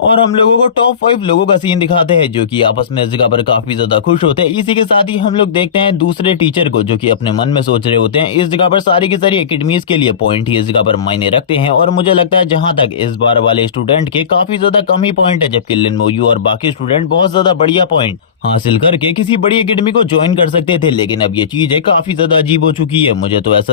और हम लोगों को टॉप 5 लोगों का सीन दिखाते हैं जो कि आपस में इस जगह पर काफी ज्यादा खुश होते हैं। इसी के साथ ही हम लोग देखते हैं दूसरे टीचर को जो कि अपने मन में सोच रहे होते हैं इस जगह पर सारी की सारी एकेडमीज के लिए पॉइंट ही इस जगह पर मायने रखते हैं। और मुझे लगता है जहां तक इस बार वाले स्टूडेंट के काफी ज्यादा कम ही पॉइंट है, जबकि लिन मोयू और बाकी स्टूडेंट बहुत ज्यादा बढ़िया पॉइंट हासिल करके किसी बड़ी एकेडमी को ज्वाइन कर सकते थे। लेकिन अब ये चीज है काफी ज्यादा अजीब हो चुकी है। मुझे तो ऐसा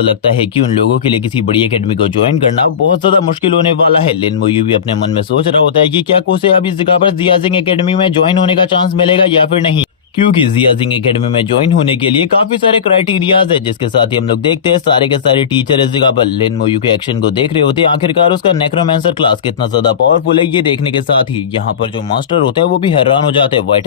लगता है कि उन लोगों के लिए किसी बड़ी एकेडमी को ज्वाइन करना बहुत ज्यादा मुश्किल होने वाला है। लिन मोयू भी अपने मन में सोच रहा होता है कि क्या उसे अब इस जगह पर जिया सिंह एकेडमी में ज्वाइन होने का चांस मिलेगा या फिर नहीं, क्योंकि जिया सिंह एकेडमी में ज्वाइन होने के लिए काफी सारे क्राइटेरियाज है। जिसके साथ ही हम लोग देखते हैं सारे के सारे टीचर इस जगह पर लिन मोयू के एक्शन को देख रहे होते हैं। आखिरकार उसका नेक्रोमेंसर क्लास कितना ज्यादा पावरफुल है ये देखने के साथ ही यहाँ पर जो मास्टर होते हैं वो भी हैरान हो जाते हैं। व्हाइट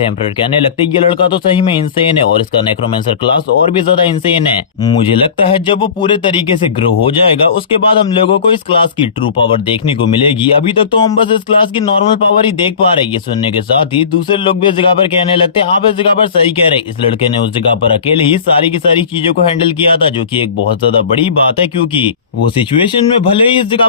एम्परर कहने लगते हैं ये लड़का तो सही में इंसेन है और इसका नेक्रोमेंसर क्लास और भी ज्यादा इंसेन है। मुझे लगता है जब वो पूरे तरीके से ग्रो हो जाएगा उसके बाद हम लोगों को इस क्लास की ट्रू पावर देखने को मिलेगी। अभी तक तो हम बस इस क्लास की नॉर्मल पावर ही देख पा रहे हैं। ये सुनने के साथ ही दूसरे लोग भी इस जगह पर कहने लगते हैं आप इस जगह पर सही कह रहे हैं, इस लड़के ने उस जगह पर अकेले ही सारी की सारी चीजों को हैंडल किया था, जो कि एक बहुत ज्यादा बड़ी बात है। क्योंकि वो सिचुएशन में भले ही इस जगह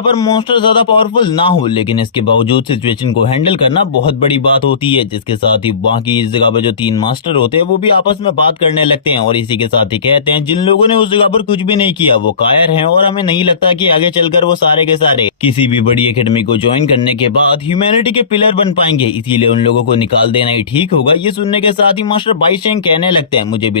पर मॉन्स्टर ज्यादा पावरफुल ना हो लेकिन इसके बावजूद सिचुएशन को हैंडल करना बहुत बड़ी बात होती है। जिसके साथ ही बाकी इस जगह पर जो 3 मास्टर होते हैं वो भी आपस में बात करने लगते हैं और इसी के साथ ही कहते हैं जिन लोगों ने उस जगह पर कुछ भी नहीं किया वो कायर हैं और हमें नहीं लगता कि आगे चलकर वो सारे के सारे किसी भी बड़ी एकेडमी को ज्वाइन करने के बाद ह्यूमैनिटी के पिलर बन पाएंगे, इसीलिए उन लोगों को निकाल देना ही ठीक होगा। ये सुनने के साथ ही मास्टर बाइशेंग कहने लगते हैं मुझे भी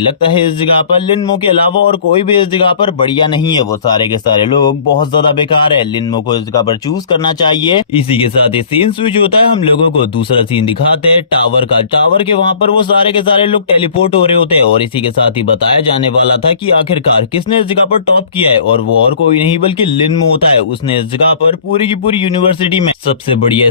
लगता है इस जगह पर लिनमो के अलावा और कोई भी इस जगह पर बढ़िया नहीं है, वो सारे के सारे लोग बहुत ज्यादा बेकार है, लिनमो को इस जगह पर चूज करना चाहिए। इसी के साथ ही सीन स्विच होता है, हम लोगों को दूसरा सीन दिखाते हैं टावर का। टावर के वहां पर वो सारे के सारे लोग टेलीपोर्ट हो रहे होते हैं और इसी के साथ ही बताया जाने वाला था कि आखिरकार किसने इस जगह पर टॉप किया है और वो और कोई नहीं बल्कि लिनमो होता है। उसने इस जगह पर पूरी की पूरी यूनिवर्सिटी में सबसे बढ़िया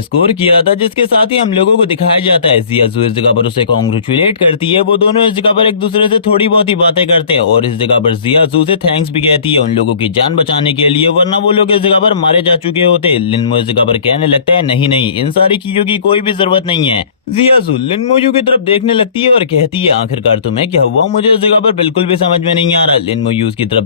स्कोर किया था। जिसके साथ ही हम लोगों को दिखाया जाता है जियाजू इस जगह पर उसे कांग्रेचुलेट करती है। वो दोनों इस जगह पर एक दूसरे से थोड़ी बहुत ही बातें करते हैं और इस जगह पर जियाजू से थैंक्स भी कहती है उन लोगों की जान बचाने के लिए, वरना वो लोग इस जगह पर मारे जा चुके होते। लिनमो इस जगह पर कहने लगता है नहीं नहीं इन सारी चीजों की कोई भी जरूरत नहीं है। जियाजू लिनमोयू की तरफ देखने लगती है और कहती है आखिरकार तुम्हें क्या हुआ, मुझे इस जगह पर बिल्कुल भी समझ में नहीं आ रहा। लिनमोयू की तरफ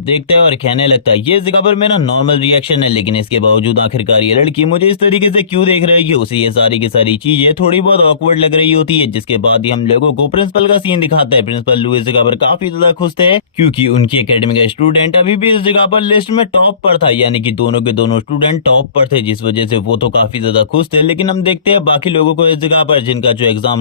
देखता है और कहने लगता है ये इस जगह पर मेरा नॉर्मल रिएक्शन है, लेकिन इसके बावजूद आखिरकार ये लड़की मुझे इस तरीके से क्यों देख रही है। उसे ये सारी की सारी चीजें थोड़ी बहुत ऑकवर्ड लग रही होती है। जिसके बाद ही हम लोगों को प्रिंसिपल का सीन दिखाता है। प्रिंसिपल लू इस जगह पर काफी ज्यादा खुश थे क्योंकि उनकी एकेडमी का स्टूडेंट अभी भी इस जगह पर लिस्ट में टॉप पर था, यानी कि दोनों के दोनों स्टूडेंट टॉप पर थे, जिस वजह से वो तो काफी ज्यादा खुश थे। लेकिन हम देखते हैं बाकी लोगों को इस जगह पर जिनका जो एग्जाम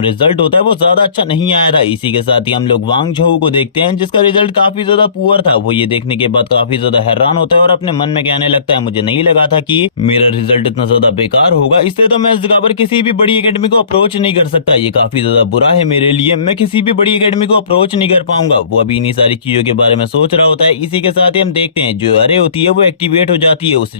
रिजल्ट होता है वो ज्यादा अच्छा नहीं आया था। इसी के साथ ही हम लोग वांग झोउ को देखते हैं जिसका रिजल्ट काफी ज्यादा पुअर था। वो ये देखने के बाद काफी ज्यादा हैरान होता है और अपने मन में कहने लगता है मुझे नहीं लगा था कि मेरा रिजल्ट इतना ज्यादा बेकार होगा, इससे तो मैं इस जगह पर किसी भी बड़ी एकेडमी को अप्रोच नहीं कर सकता। ये काफी ज्यादा बुरा है मेरे लिए, मैं किसी भी बड़ी एकेडमी को अप्रोच नहीं कर पाऊंगा। वो अभी इन्हीं सारी चीजों के बारे में सोच रहा होता है। इसी के साथ ही हम देखते हैं जो अरे होती है वो एक्टिवेट हो जाती है, उसे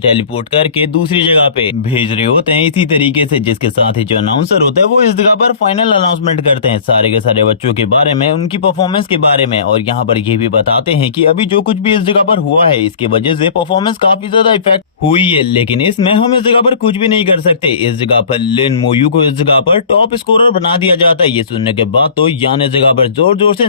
टेलीपोर्ट करके दूसरी जगह पे भेज रहे होते हैं इसी तरीके से। जिसके साथ ही जो अनाउंसर होता है वो इस जगह पर फाइनल अनाउंसमेंट करते हैं सारे के सारे बच्चों के बारे में, उनकी परफॉर्मेंस के बारे में, और यहाँ पर ये भी बताते हैं कि अभी जो कुछ भी इस जगह पर हुआ है इसके वजह से परफॉर्मेंस काफी ज्यादा इफेक्ट हुई है, लेकिन इसमें हम इस जगह पर कुछ भी नहीं कर सकते। इस जगह पर लिन मोयू को इस जगह पर टॉप स्कोरर बना दिया जाता है। ये सुनने के बाद तो यान इस जगह पर जोर जोर से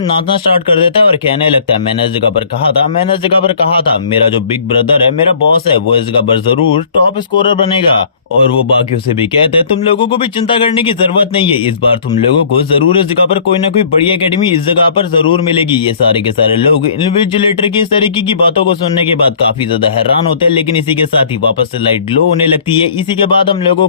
नाचना स्टार्ट कर देता है और कहने लगता है मैंने इस जगह पर कहा था मेरा जो बिग ब्रदर है, मेरा बॉस है, वो इस जगह पर जरूर टॉप स्कोरर बनेगा। और वो बाकियों से भी कहते हैं तुम लोगों को भी चिंता करने की जरूरत नहीं है, इस बार तुम लोगों को जरूर इस जगह पर कोई ना कोई बड़ी एकेडमी इस जगह पर जरूर मिलेगी। ये सारे के सारे लोग इन्विजिलेटर की इस तरीके की बातों को सुनने के बाद काफी ज्यादा हैरान होते हैं, लेकिन इसी के साथ ही वापस से लाइट ग्लो होने लगती है। इसी के बाद हम लोगों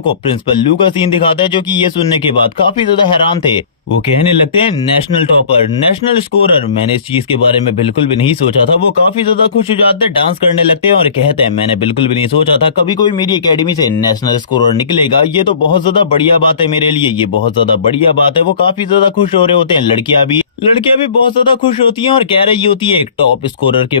को प्रिंसिपल लू का सीन दिखाता है जो कि ये सुनने के बाद काफी ज्यादा हैरान थे। वो कहने लगते हैं नेशनल टॉपर, नेशनल स्कोरर, मैंने इस चीज के बारे में बिल्कुल भी नहीं सोचा था। वो काफी ज्यादा खुश हो जाते हैं, डांस करने लगते हैं और कहते हैं मैंने बिल्कुल भी नहीं सोचा था कभी कोई मेरी एकेडमी से नेशनल स्कोरर निकलेगा, ये तो बहुत ज्यादा बढ़िया बात है मेरे लिए, ये बहुत ज्यादा बढ़िया बात है। वो काफी ज्यादा खुश हो रहे होते हैं। लड़कियां भी बहुत ज्यादा खुश होती हैं और कह रही होती है एक टॉप स्कोरर के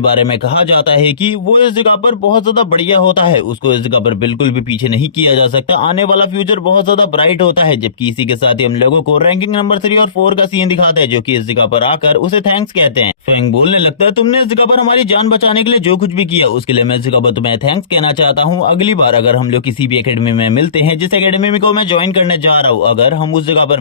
बारे में कहा जाता है कि वो इस जगह पर बहुत ज्यादा बढ़िया होता है, उसको इस जगह पर बिल्कुल भी पीछे नहीं किया जा सकता, आने वाला फ्यूचर बहुत ज्यादा ब्राइट होता है। जबकि इसी के साथ ही हम लोगों को रैंकिंग नंबर 3 और 4 का सीन दिखाता है जो कि इस जगह पर आकर उसे थैंक्स कहते हैं। फैंग बोलने लगता है तुमने इस जगह पर हमारी जान बचाने के लिए जो कुछ भी किया उसके लिए मैं इस जगह पर तुम्हें थैंक्स कहना चाहता हूँ। अगली बार अगर हम लोग किसी भी एकेडमी में मिलते हैं, जिस एकेडमी को मैं ज्वाइन करने जा रहा हूँ, अगर हम उस जगह पर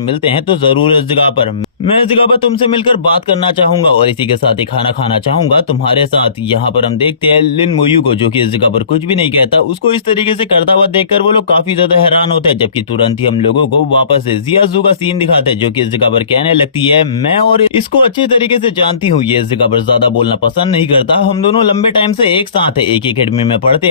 मिलते हैं तो जरूर इस जगह पर मैं इस जगह पर तुमसे मिलकर बात करना चाहूंगा और इसी के साथ ही खाना खाना चाहूंगा तुम्हारे साथ। यहाँ पर हम देखते हैं लिन मोयू को, जो कि इस जगह पर कुछ भी नहीं कहता। उसको इस तरीके से करता हुआ देखकर वो लोग काफी ज्यादा हैरान होते हैं, जबकि तुरंत ही हम लोगों को वापस से जियाजू का सीन दिखाते हैं, जो कि इस जगह पर कहने लगती है मैं और इसको अच्छे तरीके से जानती हूँ, ये इस जगह पर ज्यादा बोलना पसंद नहीं करता। हम दोनों लंबे टाइम से एक साथ है, एक ही एकेडमी में पढ़ते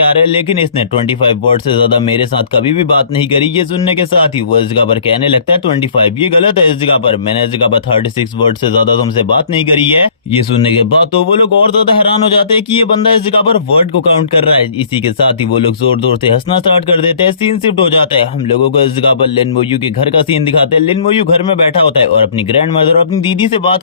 आ रहे हैं, लेकिन इसने 25 वर्ड से ज्यादा मेरे साथ कभी भी बात नहीं करी। ये सुनने के साथ ही वो इस जगह पर कहने लगता है 25, ये गलत है। इस जगह पर मैंने इस जगह पर 36 वर्ड से ज्यादा तुमसे बात नहीं करी है। ये सुनने के बाद तो वो लोग और ज्यादा हैरान हो जाते हैं कि ये बंदा इस जगह पर वर्ड को काउंट कर रहा है। इसी के साथ ही वो लोग जोर जोर से हंसना स्टार्ट कर देते हैं। सीन शिफ्ट हो जाता है, हम लोगों को इस जगह पर लिन मोयू के घर का सीन दिखाते हैं। लिन मोयू घर में बैठा होता है और अपनी ग्रैंड मदर और अपनी दीदी से बात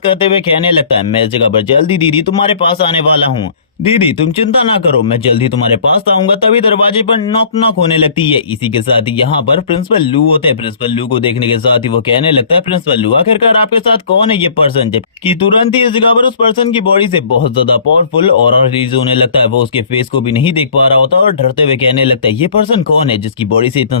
करते हुए कहने लगता है मैं इस जगह पर जल्दी दीदी तुम्हारे पास आने वाला हूँ। दीदी तुम चिंता ना करो, मैं जल्दी तुम्हारे पास आऊंगा। तभी दरवाजे पर नॉक नॉक होने लगती है। इसी के साथ ही यहाँ पर प्रिंसिपल लू होते हैं। प्रिंसिपल लू को देखने के साथ ही वो कहने लगता है प्रिंसिपल लू आखिरकार आपके साथ कौन है ये पर्सन, जबकि तुरंत ही इस जगह पर उस पर्सन की बॉडी से बहुत ज्यादा पावरफुल और रिलीज होने लगता है। वो उसके फेस को भी नहीं देख पा रहा होता और डरते हुए कहने लगता है ये पर्सन कौन है जिसकी बॉडी से इतना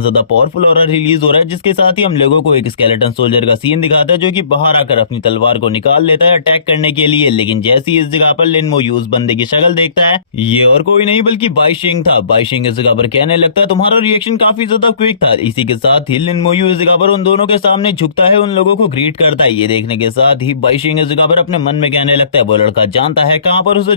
ज्यादा पावरफुल और रिलीज हो रहा है। जिसके साथ ही हम लोगों को एक स्केलेटन सोल्जर का सीन दिखाता है, जो की बाहर आकर अपनी तलवार को निकाल लेता है अटैक करने के लिए। लेकिन जैसे ही इस जगह पर लिन मोयू उस बंदे की शक्ल देखता है, ये और कोई नहीं बल्कि बाइशिंग था। बाइशिंग इस जगह पर कहने लगता है तुम्हारा रिएक्शन काफी ज्यादा क्विक था। इसी के साथ ही लिन मोयू इस जगह पर उन दोनों के सामने झुकता है, उन लोगों को ग्रीट करता है। ये देखने के साथ ही बाइशिंग इस जगह पर अपने मन में कहने लगता है वो लड़का जानता है कहां पर उसे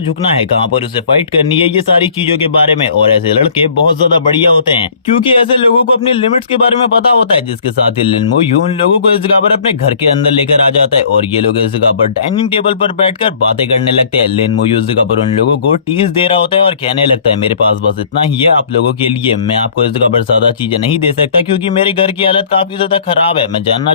झुकना है, कहां पर उसे फाइट करनी है, ये सारी चीजों के बारे में। और ऐसे लड़के बहुत ज्यादा बढ़िया होते हैं क्योंकि ऐसे लोगों को अपनी लिमिट्स के बारे में पता होता है। जिसके साथ ही लिन मोयू उन लोगों को इस जगह पर अपने घर के अंदर लेकर आ जाता है और ये लोग इस जगह पर डाइनिंग टेबल पर बैठकर बातें करने लगते हैं। लिन मोयू इस जगह पर उन लोगों को टीज दे रहा होता है और कहने लगता है मेरे पास बस इतना ही है आप लोगों के लिए, मैं आपको इस जगह पर ज्यादा चीजें नहीं दे सकता क्योंकि मेरे घर की हालत काफी ज्यादा खराब है। मैं जानना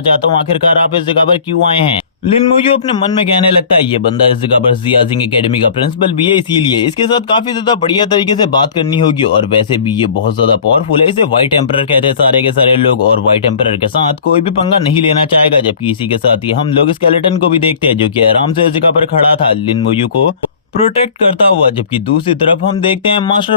चाहता हूँ आखिरकार आप इस जगह पर क्यों आए हैं। लिन मोयू अपने मन में कहने लगता है ये बंदा इस जगह पर जियाजिंग एकेडमी का प्रिंसिपल भी है, इसीलिए इसके साथ काफी ज्यादा बढ़िया तरीके से बात करनी होगी। और वैसे भी ये बहुत ज्यादा पावरफुल है, इसे व्हाइट एम्परर कहते हैं सारे के सारे लोग, और व्हाइट एम्परर के साथ कोई भी पंगा नहीं लेना चाहेगा। जबकि इसी के साथ ही हम लोग स्केलेटन को भी देखते हैं, जो कि आराम से इस जगह पर खड़ा था लिन मोयू को प्रोटेक्ट करता हुआ। जबकि दूसरी तरफ हम देखते हैं मास्टर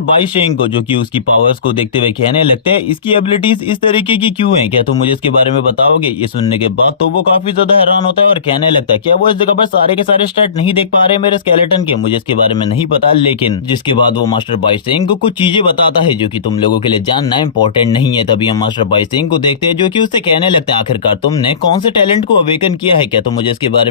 बाइशेंग को, जो कि उसकी पावर्स को देखते हुए कहने लगते हैं इसकी एबिलिटीज इस तरीके की क्यों हैं, क्या तुम मुझे इसके बारे में बताओगे। ये सुनने के बाद तो वो काफी ज्यादा हैरान होता है और कहने लगता है क्या वो इस जगह पर सारे के सारे स्टैट नहीं देख पा रहे मेरे स्केलेटन के, मुझे इसके बारे में नहीं पता। लेकिन जिसके बाद वो मास्टर बाइशेंग को कुछ चीजें बताता है जो कि तुम लोगों के लिए जानना इंपॉर्टेंट नहीं है। तभी हम मास्टर बाइशेंग को देखते हैं, जो कि उससे कहने लगते हैं आखिरकार तुमने कौन से टैलेंट को अवेकन किया है, क्या तुम मुझे इसके बारे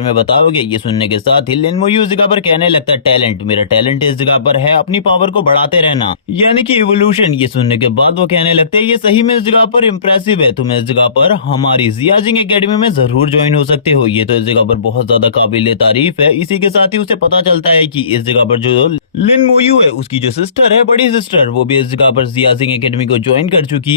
में बताओगे। ये सुनने के साथ ही लिन मोयू इस जगह पर कहने लगता है टैलेंट, मेरा टैलेंट इस जगह पर है अपनी पावर को बढ़ाते रहना, यानी कि इवोल्यूशन। ये सुनने के बाद वो कहने लगते हैं ये सही में इस जगह पर इंप्रेसिव है, तुम इस जगह पर हमारी जियाजिंग एकेडमी में जरूर ज्वाइन हो सकते हो। ये तो इस जगह पर बहुत ज्यादा काबिल तारीफ है। इसी के साथ ही उसे पता चलता है कि इस जगह पर जो लिन मोयू है उसकी जो सिस्टर है, बड़ी सिस्टर, वो भी इस जगह पर जियाजिंग एकेडमी को ज्वाइन कर चुकी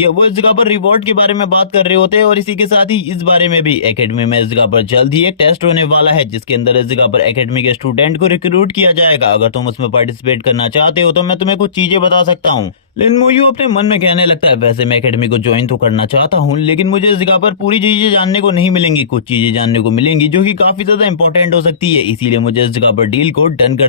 है। वो इस जगह पर रिवॉर्ड के बारे में बात कर रहे होते हैं और इसी के साथ ही इस बारे में भी एकेडमी में इस जगह पर जल्द ही एक टेस्ट होने वाला है, जिसके अंदर इस जगह पर एकेडमी के स्टूडेंट को रिक्रूट किया जाएगा। अगर तुम उसमें पार्टिसिपेट करना चाहते हो तो मैं तुम्हें कुछ चीजें बता सकता हूँ। लिन मोयू अपने मन में कहने लगता है वैसे मैं एकेडमी को ज्वाइन तो करना चाहता हूँ, लेकिन मुझे इस जगह पर पूरी चीजें जानने को नहीं मिलेंगी, कुछ चीजें जानने को मिलेंगी जो कि काफी ज्यादा इंपॉर्टेंट हो सकती है, इसीलिए मुझे इस जगह पर डील को डन कर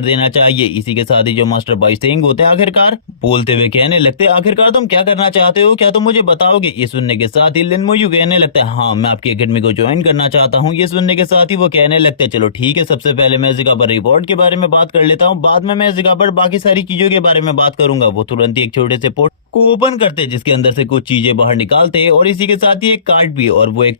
देना चाहिए। इसी के साथ ही जो मास्टर बाइशेंग होते हैं आखिरकार बोलते हुए कहने लगते हैं आखिरकार तुम क्या करना चाहते हो, क्या तुम मुझे बताओगे। ये सुनने के साथ ही लिन मोयू कहने लगता है हाँ मैं आपकी एकेडमी को ज्वाइन करना चाहता हूँ। ये सुनने के साथ ही वो कहने लगते हैं चलो ठीक है, सबसे पहले मैं इस जगह पर रिवॉर्ड के बारे में बात कर लेता हूँ, बाद में मैं इस जगह पर बाकी सारी चीजों के बारे में बात करूंगा। वो तुरंत ही एक छोटे से पोर्ट को ओपन करते जिसके अंदर से कुछ चीजें बाहर निकालते और इसी के साथ ही एक कार्ड भी, और वो एक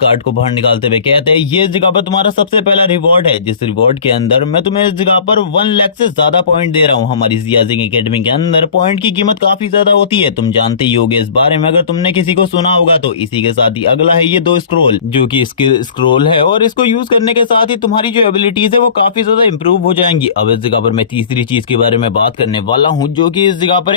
कार्ड को बाहर निकालते हुए कहते हैं ये इस जगह पर तुम्हारा सबसे पहला रिवॉर्ड है, जिस रिवॉर्ड के अंदर मैं तुम्हें इस जगह पर 1 लाख से ज्यादा पॉइंट दे रहा हूँ। हमारी जियाजिंग एकेडमी के अंदर पॉइंट की कीमत काफी ज्यादा होती है, तुम जानते ही होगे इस बारे में अगर तुमने किसी को सुना होगा तो। इसी के साथ ही अगला है ये 2 स्क्रोल, जो की स्किल स्क्रोल है और इसको यूज करने के साथ ही तुम्हारी जो एबिलिटीज है वो काफी ज्यादा इंप्रूव हो जाएंगी। अब इस जगह पर मैं तीसरी चीज के बारे में बात करने वाला हूँ, जो की इस जगह पर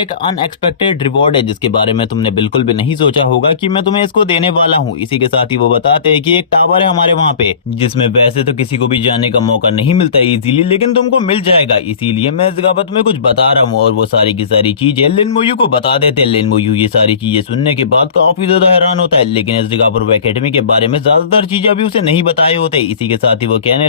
एक अनएक्सपेक्टेड रिवॉर्ड है, जिसके बारे में तुमने बिल्कुल भी नहीं सोचा होगा कि मैं तुम्हें इसको देने वाला हूँ। इसी के साथ ही वो बताते हैं कि एक टावर है हमारे वहाँ पे, जिसमें वैसे तो किसी को भी जाने का मौका नहीं मिलता इजीली, लेकिन तुमको मिल जाएगा, इसीलिए मैं इस जगह पर तुम्हें कुछ बता रहा हूँ। और वो सारी की सारी चीजें लिन मोयू को बता देते हैं। लिन मोयू ये सारी चीजें सुनने के बाद काफी ज्यादा हैरान होता है, लेकिन इस जगह पर वो एकेडमी के बारे में ज्यादातर चीजें अभी उसे नहीं बताए होते। इसी के साथ ही वो कहने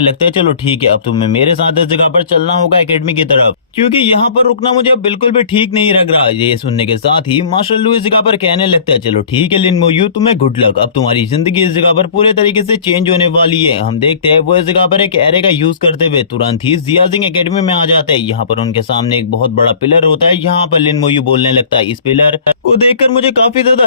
लगते हैं चलो ठीक है, अब तुम्हें मेरे साथ इस जगह पर चलना होगा एकेडमी की तरफ, क्योंकि यहाँ पर रुकना मुझे बिल्कुल भी ठीक नहीं लग रहा। ये सुनने के के साथ ही मार्शल लू इस जगह पर कहने लगता है चलो ठीक है लिन मोयू, तुम्हें गुड लक, अब तुम्हारी जिंदगी इस जगह पर पूरे तरीके से चेंज होने वाली है। हम देखते हैं वो इस जगह पर एक एरे का यूज करते हुए तुरंत ही जियाजिंग एकेडमी में आ जाते हैं। यहाँ पर उनके सामने एक बहुत बड़ा पिलर होता है। यहाँ पर लिन मोयू बोलने लगता है इस पिलर को देखकर मुझे काफी ज्यादा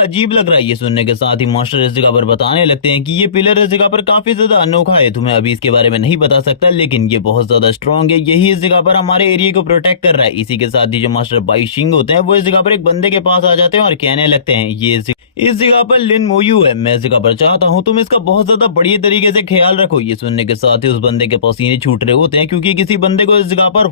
अजीब लग रहा है। ये सुनने के साथ ही मास्टर इस जगह पर बताने लगते हैं कि ये पिलर इस जगह पर काफी ज्यादा अनोखा है, तुम्हें अभी इसके बारे में नहीं बता सकता, लेकिन ये बहुत ज्यादा स्ट्रॉन्ग है, यही इस जगह पर हमारे एरिया को प्रोटेक्ट कर रहा है। इसी के साथ ही जो मास्टर बाई शिंग होते हैं वो इस जगह पर एक बंदे के पास आ जाते हैं और कहने लगते हैं ये इस जगह पर लिन मोयू है, मैं इस जगह पर चाहता हूँ तुम इसका बहुत ज्यादा बढ़िया तरीके से ख्याल रखो। ये सुनने के साथ ही उस बंदे के पसीने छूट रहे होते हैं क्योंकि किसी बंदे को इस जगह पर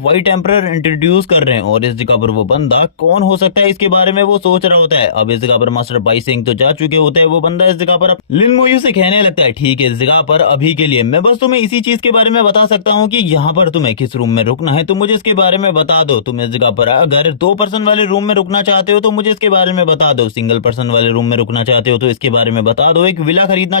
व्हाइट एम्परर इंट्रोड्यूस कर रहे हैं और इस जगह पर वो बंदा कौन हो सकता है इसके बारे में वो सोच रहा होता है। अब इस जगह पर मास्टर बाई सिंह तो जा चुके होते हैं, वो बंदा इस जगह पर लिन मोयू से कहने लगता है ठीक है इस जगह पर अभी के लिए मैं बस तुम्हें इसी चीज के बारे में बता सकता हूँ कि यहाँ पर तुम्हें किस रूम में रुकना है, तो मुझे इसके बारे में बता दो। तुम इस जगह पर अगर 2 पर्सन वाले रूम में रुकना चाहते हो तो मुझे इसके बारे में बता दो, सिंगल पर्सन वाले रूम में रुकना चाहते हो तो इसके बारे में बता दो, एक विला खरीदना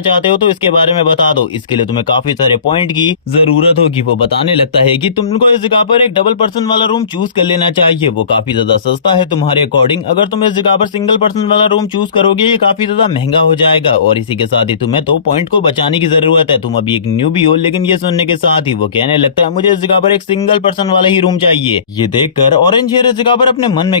चाहते हो तो इसके बारे में बता दो, इसके लिए तुम्हें काफी सारे पॉइंट की जरूरत होगी। वो बताने लगता है कि तुमको इस जगह पर एक डबल पर्सन वाला रूम चूज कर लेना चाहिए, वो काफी ज्यादा सस्ता है तुम्हारे अकॉर्डिंग। अगर तुम इस जगह पर सिंगल पर्सन वाला रूम चूज करोगे ये काफी ज्यादा महंगा हो जाएगा और इसी के साथ ही तुम्हें तो पॉइंट को बचाने की जरूरत है, तुम अभी एक न्यूबी हो। लेकिन ये सुनने के साथ ही वो कहने लगता है मुझे इस जगह पर एक सिंगल पर्सन वाला ही रूम चाहिए। ये देखकर ऑरेंज हेयर इस जगह पर अपने मन में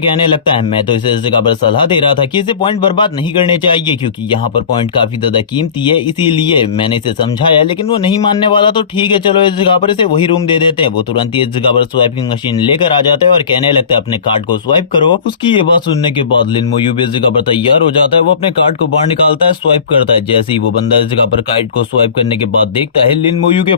कहने लगता है मैं तो इसे इस जगह पर सलाह दे रहा था कि इसे पॉइंट बर्बाद नहीं करने चाहिए क्योंकि यहाँ पर पॉइंट काफी ज्यादा कीमती है, इसीलिए मैंने इसे समझाया, लेकिन वो नहीं मानने वाला। तो ठीक है चलो इस जगह पर इसे वही रूम दे देते हैं। वो तुरंत ही इस जगह पर स्वाइपिंग मशीन लेकर आ जाता है और कहने लगता है अपने कार्ड को स्वाइप करो। उसकी ये बात सुनने के बाद लिन मोयू भी इस जगह पर तैयार हो जाता है, वो अपने कार्ड को बाहर निकालता है, स्वाइप करता है। जैसे ही वो बंदा इस जगह पर कार्ड को स्वाइप करने के बाद देखता है लिन मोयू के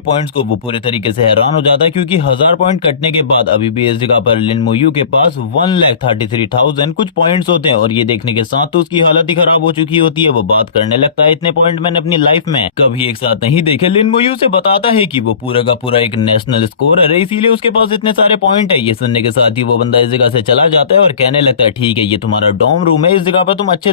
पॉइंट्स को, वो पूरे तरीके से हैरान हो जाता है क्योंकि 1000 पॉइंट कटने के बाद अभी भी इस जगह पर लिन मोयू के पास 1,33,000 कुछ पॉइंट्स होते हैं और ये देखने के साथ तो उसकी हालत ही खराब हो चुकी होती है। वो बात करने लगता है इतने पॉइंट मैंने अपनी लाइफ में कभी एक साथ नहीं देखे। लिन मोयू से बताता है कि वो पूरा का पूरा एक नेशनल स्कोरर है, इसीलिए उसके पास इतने सारे पॉइंट है। ये सुनने के साथ ही वो बंदा इस जगह से चला जाता है और कहने लगता है ठीक है ये तुम्हारा डॉर्म रूम है, इस जगह पर तुम अच्छे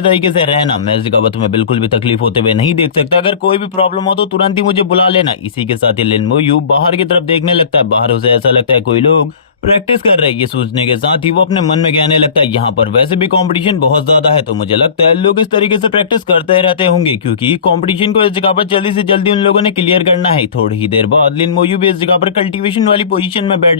तरीके से रहना, मैं इस जगह पर तुम्हें बिल्कुल भी तकलीफ होते हुए नहीं देख सकता, अगर कोई भी प्रॉब्लम हो तो तुरंत ही मुझे बुला लेना। इसी के साथ ही लिन मोयू बाहर की तरफ देखने लगता है, बाहर उसे ऐसा लगता है कोई लोग प्रैक्टिस कर रहे हैं। ये सोचने के साथ ही वो अपने मन में कहने लगता है यहाँ पर वैसे भी कंपटीशन बहुत ज्यादा है, तो मुझे लगता है लोग इस तरीके से प्रैक्टिस करते रहते होंगे क्योंकि कंपटीशन को इस जगह पर जल्दी से जल्दी उन लोगों ने क्लियर करना है। थोड़ी ही देर बाद लिन मोयू भी इस जगह पर कल्टीवेशन वाली पोजीशन में बैठ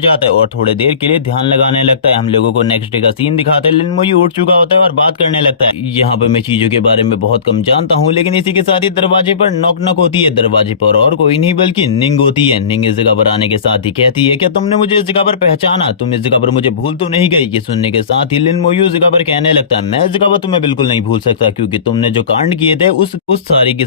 जाता है और थोड़ी देर के लिए ध्यान लगाने लगता है। हम लोगों को नेक्स्ट डे का सीन दिखाते हैं, लिन मोयू उठ चुका होता है और बात करने लगता है यहाँ पर मैं चीजों के बारे में बहुत कम जानता हूँ, लेकिन इसी के साथ ही दरवाजे पर नॉक नॉक होती है। दरवाजे पर और कोई नहीं बल्कि निंग होती है। निंग इस जगह पर आने के साथ ही कहती है क्या तुमने मुझे इस जगह पर पहचाना, तुम इस जगह पर मुझे भूल तो नहीं गई। ये सुनने के साथ ही लिन मोयू जगह पर कहने लगता है मैं जगह पर तुम्हें बिल्कुल नहीं भूल सकता क्योंकि तुमने जो कांड किए थे उस सारी की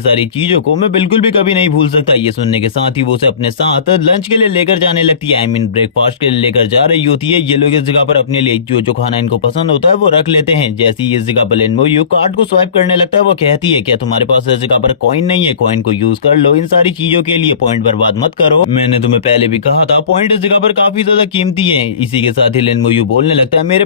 सारी चीजों को मैं बिल्कुल भी कभी नहीं भूल सकता। ये सुनने के साथ ही वो उसे अपने साथ लंच के लिए लेकर जाने लगती है, आई मीन ब्रेकफास्ट के लिए लेकर जा रही होती है। ये लोग इस जगह पर अपने लिए जो जो खाना इनको पसंद होता है वो रख लेते हैं। जैसे ही इस जगह पर लिन मोयू कार्ड को स्वाइप करने लगता है वो कहती है क्या तुम्हारे पास इस जगह पर कॉइन नहीं है, कॉइन को यूज कर लो इन सारी चीजों के लिए, पॉइंट बर्बाद मत करो, मैंने तुम्हें पहले भी कहा था पॉइंट इस जगह पर काफी ज्यादा कीमती है। इसी के साथ ही लिन मोयू बोलने लगता है मेरे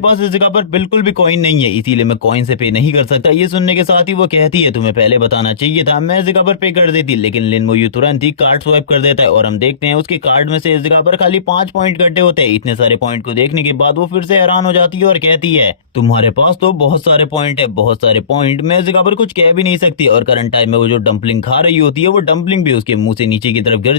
पास इस जगह पर बिल्कुल भी कॉइन नहीं है, इसीलिए मैं कॉइन से पे नहीं कर सकता। ये सुनने के साथ ही वो कहती है तुम्हें पहले बताना चाहिए था, मैं इस जगह पर पे कर देती, लेकिन लिन मोयू तुरंत ही कार्ड स्वाइप कर देता है और हम देखते हैं उसके कार्ड में से इस जगह पर खाली 5 पॉइंट कटे होते हैं। इतने सारे पॉइंट को देखने के बाद वो फिर से हैरान हो जाती है और कहती है तुम्हारे पास तो बहुत सारे पॉइंट है, बहुत सारे पॉइंट, मैं इस जगह पर कुछ कह भी नहीं सकती। और करंट टाइम में वो जो डंपलिंग खा रही होती है वो डंपलिंग भी उसके मुंह से नीचे की तरफ गिर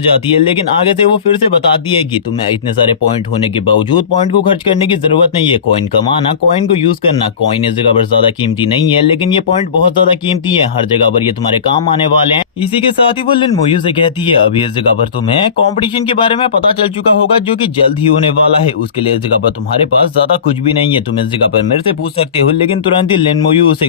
जाती है, लेकिन आगे से वो फिर से बताती है कि तुम्हें इतने सारे पॉइंट होने के बावजूद पॉइंट को खर्च करने की जरूरत नहीं है, कॉइन कमाना, कॉइन को यूज करना, कॉइन इस जगह पर ज्यादा कीमती नहीं है लेकिन ये पॉइंट बहुत ज्यादा कीमती है, हर जगह पर ये तुम्हारे काम आने वाले हैं। इसी के साथ ही वो लिन मोयू से कहती है अभी इस जगह पर तुम्हें कंपटीशन के बारे में पता चल चुका होगा जो कि जल्द ही होने वाला है, उसके लिए इस जगह पर तुम्हारे पास ज्यादा कुछ भी नहीं है, तुम इस जगह पर मेरे से पूछ सकते हो। लेकिन तुरंत ही लिन मोयू उसे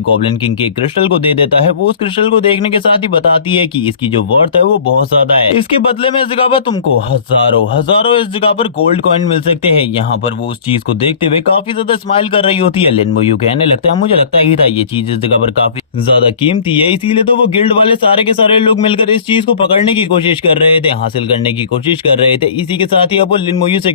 गॉब्लिन किंग के क्रिस्टल को दे देता है। वो उस क्रिस्टल को देखने के साथ ही बताती है कि इसकी जो वर्थ है वो बहुत ज्यादा है, इसके बदले में इस जगह पर तुमको हजारों इस जगह पर गोल्ड कॉइन मिल सकते हैं। यहाँ पर वो उस चीज को देखते हुए काफी ज्यादा स्माइल कर रही होती है। लिन मोयू कहने लगता है मुझे लगता ही था ये चीज इस जगह पर काफी ज्यादा कीमती है, इसीलिए तो वो गिल्ड वाले सारे के सारे लोग मिलकर इस चीज को पकड़ने की कोशिश कर रहे थे, हासिल करने की कोशिश कर रहे थे। इसी के साथ ही अब वो लिन मोयू से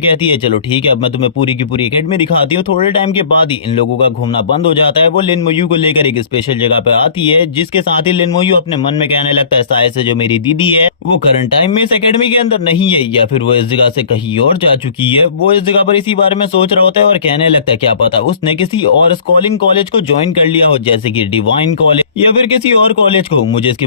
कहती है चलो ठीक है, अब मैं तुम्हें पूरी की पूरी एकेडमी दिखाती हूँ। थोड़े टाइम के बाद ही इन लोगों का घूमना बंद हो जाता है। वो लिन मोयू को लेकर एक स्पेशल जगह पे आती है, जिसके साथ ही लिन मोयू अपने मन में कहने लगता है शायद से जो मेरी दीदी है वो करंट टाइम में इस एकेडमी के अंदर नहीं है, या फिर वो इस जगह से कहीं और जा चुकी है। वो इस जगह पर इसी बारे में सोच रहा होता है और कहने लगता है क्या पता उसने किसी और स्कॉलिंग कॉलेज को ज्वाइन कर लिया हो, जैसे कि डिवाइन कॉलेज या फिर किसी और कॉलेज को। मुझे इसके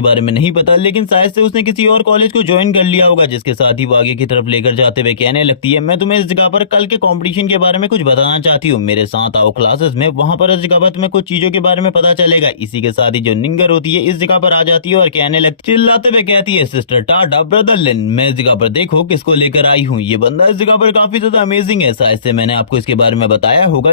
बारे में नहीं पता, लेकिन शायद से उसने किसी और कॉलेज को ज्वाइन कर लिया होगा। जिसके साथ ही वो आगे की तरफ लेकर जाते हुए कहने लगती है मैं तुम्हें इस जगह पर कल के कंपटीशन के बारे में कुछ बताना चाहती हूँ, मेरे साथ आओ क्लासेस में, वहां पर इस जगह पर तुम्हें कुछ चीजों के बारे में पता चलेगा। इसी के साथ ही जो निंगर होती है इस जगह पर आ जाती है और कहने लगती चिल्लाते हुए कहती है सिस्टर टाटा ब्रदर लिन, मैं इस जगह पर देखो किसको लेकर आई हूँ। ये बंदा इस जगह पर काफी ज्यादा अमेजिंग है, शायद से मैंने आपको इसके बारे में बताया होगा।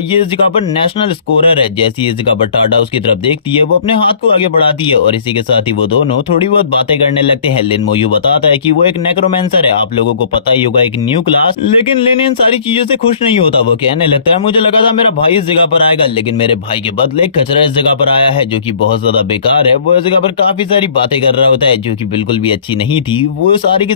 ये इस जगह पर नेशनल स्कोरर है। जैसी इस जगह पर टाटा उसकी तरफ देखती है वो अपने हाथ को आगे बढ़ाती है और इसी के साथ ही वो दोनों थोड़ी बहुत बातें करने लगते हैं। लिन मोयू बताता है कि वो एक नेक्रोमेंसर है, आप लोगों को पता ही होगा, एक न्यू क्लास। लेकिन लिन इन सारी चीजों से खुश नहीं होता। वो कहने लगता है मुझे लगा था मेरा भाई इस जगह पर आएगा, लेकिन मेरे भाई के बदले कचरा इस जगह पर आया है जो कि बहुत ज्यादा बेकार है। वो इस जगह पर काफी सारी बातें कर रहा होता है जो कि बिल्कुल भी अच्छी नहीं थी। वो सारी की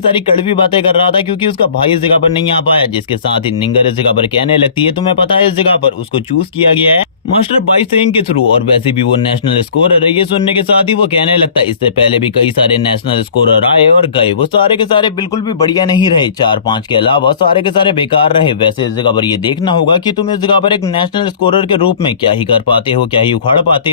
सारी कड़वी बातें कर रहा था क्योंकि उसका भाई इस जगह पर नहीं आ पाया। जिसके साथ ही निंगर इस जगह पर कहने लगती है तुम्हें पता है इस जगह पर उसको चूज किया गया है मास्टर बाई सेइंग के थ्रू, और वैसे भी वो नेशनल स्कोरर है। ये सुनने के साथ ही वो कहने लगता है इससे पहले भी कई सारे नेशनल स्कोरर आए और गए, वो सारे के सारे बिल्कुल भी बढ़िया नहीं रहे, 4-5 के अलावा सारे के सारे बेकार रहे। वैसे इस जगह पर ये देखना होगा कि तुम इस जगह पर एक नेशनल स्कोरर के रूप में क्या ही कर पाते हो, क्या ही उखाड़ पाते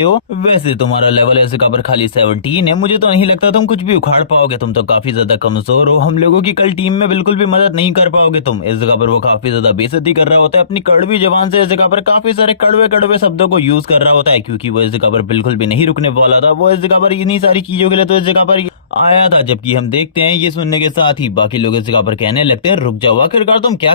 हो। वैसे तुम्हारा लेवल इस जगह पर खाली 17 है, मुझे तो नहीं लगता तुम कुछ भी उखाड़ पाओगे, तुम तो काफी ज्यादा कमजोर हो, हम लोगों की कल टीम में बिल्कुल भी मदद नहीं कर पाओगे तुम। इस जगह पर वो काफी ज्यादा बेइज्जती कर रहा होता है अपनी कड़वी जबान से। इस जगह पर काफी सारे कड़वे कड़वे शब्दों को यूज कर रहा होता है क्योंकि वो इस जगह पर बिल्कुल भी नहीं रुकने वाला था। वो इस जगह पर इन्हीं सारी चीजों के लिए तो इस जगह पर आया था। जबकि हम देखते हैं ये सुनने के साथ ही बाकी लोग इस जगह पर कहने लगते हैं रुक जाओ, आखिरकार तुम क्या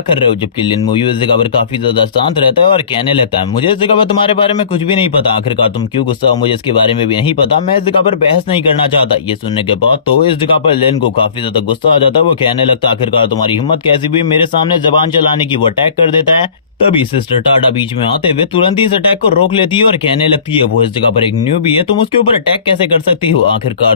कर रहे हो। जबकि लिन मोयू इस जगह पर काफी ज्यादा शांत रहता है और कहने लगता है मुझे इस जगह पर तुम्हारे बारे में कुछ भी नहीं पता, आखिरकार तुम क्यों गुस्सा हो मुझे इसके बारे में भी नहीं पता, मैं इस जगह पर बहस नहीं करना चाहता। ये सुनने के बाद तो इस जगह पर लिन को काफी ज्यादा गुस्सा आ जाता है। वो कहने लगता है आखिरकार तुम्हारी हिम्मत कैसी भी मेरे सामने जबान चलाने की। वो अटैक कर देता है। तभी सिस्टर टाटा बीच में आते हुए तुरंत ही इस अटैक को रोक लेती है और कहने लगती है वो इस जगह पर एक न्यूबी है, तुम उसके ऊपर अटैक कैसे कर सकती हो, आखिरकार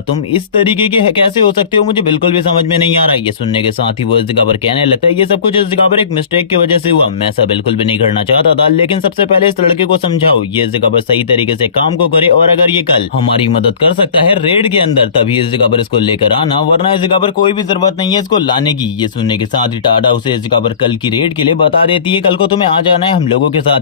तुम इस तरीके के कैसे हो सकते हो, मुझे बिल्कुल भी समझ में नहीं आ रहा। ये सुनने के साथ ही वो इस जगह पर कहने लगता है ये सब कुछ इस जगह पर एक मिस्टेक की वजह से हुआ, मैं ऐसा बिल्कुल भी नहीं करना चाहता था, लेकिन सबसे पहले इस लड़के को समझाओ ये इस जगह पर सही तरीके से काम को करे, और अगर ये कल हमारी मदद कर सकता है रेड के अंदर तभी इस जगह पर इसको लेकर आना, वरना इस जगह पर कोई भी जरूरत नहीं है इसको लाने की। ये सुनने के साथ ही टाटा उसे इस जगह पर कल की रेड के लिए बता देती है, कल को तुम्हें आ जाना है हम लोगों के साथ,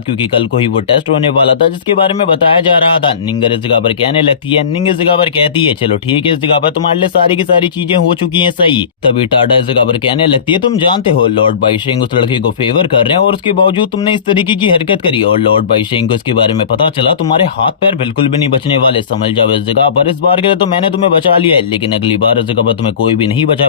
क्योंकि कल को ही वो टेस्ट होने वाला था जिसके बारे में बताया जा रहा था। निंगर इस जगह पर कहने लगती है, निंग इस जगह पर कहती है चलो ठीक है इस जगह पर तुम्हारे लिए सारी की सारी चीजें हो चुकी हैं सही। तभी टाटा इस जगह पर कहने लगती है तुम जानते हो लॉर्ड बाइशेंग उस लड़के को फेवर कर रहे हैं और उसके बावजूद तुमने इस तरीके की हरकत करी, और लॉर्ड बाइशेंग को इसके बारे में पता चला तुम्हारे हाथ पैर बिल्कुल भी नहीं बचने वाले, समझ जाओ इस जगह पर। इस बार के लिए तो मैंने तुम्हें बचा लिया है, लेकिन अगली बार इस जगह पर तुम्हें कोई भी नहीं बचा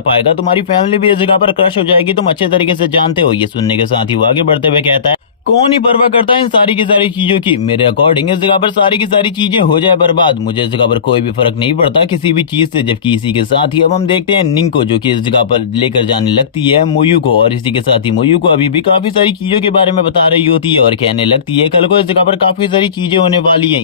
पाएगा, तुम्हारी फैमिली भी इस जगह पर क्रश हो जाएगी, तुम अच्छे तरीके से जानते हो। ये सुनने के साथ ही वो आगे बढ़ते हुए कहता है कौन ही परवाह करता है इन सारी की सारी चीजों की, मेरे अकॉर्डिंग इस जगह पर सारी की सारी चीजें हो जाए बर्बाद, मुझे इस जगह पर कोई भी फर्क नहीं पड़ता किसी भी चीज से। जबकि इसी के साथ ही अब हम देखते हैं निंग को जो कि इस जगह पर लेकर जाने लगती है मोयू को, और इसी के साथ ही मोयू को अभी भी काफी सारी चीजों के बारे में बता रही होती है और कहने लगती है कल को इस जगह पर काफी सारी चीजें होने वाली है,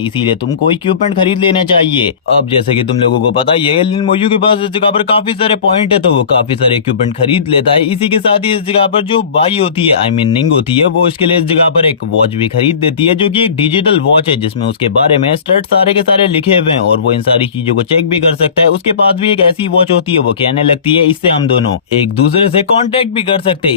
इसीलिए तुमको इक्विपमेंट खरीद लेना चाहिए। अब जैसे कि तुम लोगों को पता ही है मोयू के पास इस जगह पर काफी सारे पॉइंट है, तो वो काफी सारे इक्विपमेंट खरीद लेता है। इसी के साथ ही इस जगह पर जो बाई होती है आई मीन निंग होती है, वो इसके लिए इस जगह पर एक वॉच भी खरीद देती है जो कि एक डिजिटल वॉच है जिसमें उसके बारे में स्टैट सारे के सारे लिखे हुए हैं और वो इन सारी चीजों को चेक भी कर सकता है। उसके पास भी एक ऐसी वॉच होती है, वो कहने लगती है इससे हम दोनों एक दूसरे से कांटेक्ट भी कर सकते हैं,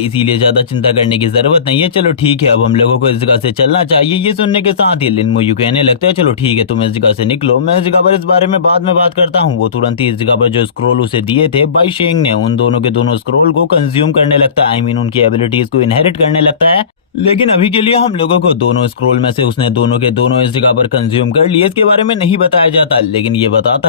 इसीलिए ज्यादा चिंता करने की जरूरत नहीं है, चलो ठीक है अब हम लोगों को इस जगह से चलना चाहिए। ये सुनने के साथ ही लिन मोयू कहने लगता है चलो ठीक है तुम इस जगह से निकलो, मैं इस जगह पर इस बारे में बाद में बात करता हूँ। वो तुरंत ही इस जगह पर जो स्क्रोल उसे दिए थे बाई शेंग ने, उन दोनों के दोनों स्क्रोल को कंज्यूम करने लगता है, आई मीन उनकी एबिलिटीज को इनहेरिट करने लगता है। लेकिन अभी के लिए हम लोगों को दोनों स्क्रोल में से उसने दोनों के दोनों इस जगह पर कंज्यूम कर लिए, इसके बारे में नहीं बताया जाता, लेकिन ये बताता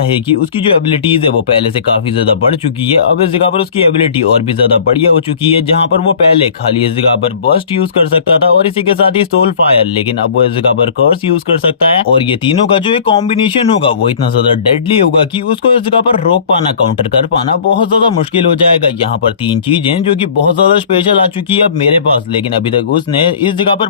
है कि उसकी जो एबिलिटीज है वो पहले से काफी ज्यादा बढ़ चुकी है। अब इस जगह पर उसकी एबिलिटी और भी ज्यादा बढ़िया हो चुकी है, जहां पर वो पहले खाली इस जगह पर बर्स्ट यूज कर सकता था और इसी के साथ ही सोल फायर, लेकिन अब वो इस जगह पर कर्स यूज कर सकता है। और ये तीनों का जो एक कॉम्बिनेशन होगा वो इतना ज्यादा डेडली होगा कि उसको इस जगह पर रोक पाना, काउंटर कर पाना बहुत ज्यादा मुश्किल हो जाएगा। यहाँ पर तीन चीजें जो कि बहुत ज्यादा स्पेशल आ चुकी है अब मेरे पास, लेकिन अभी तक उसने उसने इस जगह पर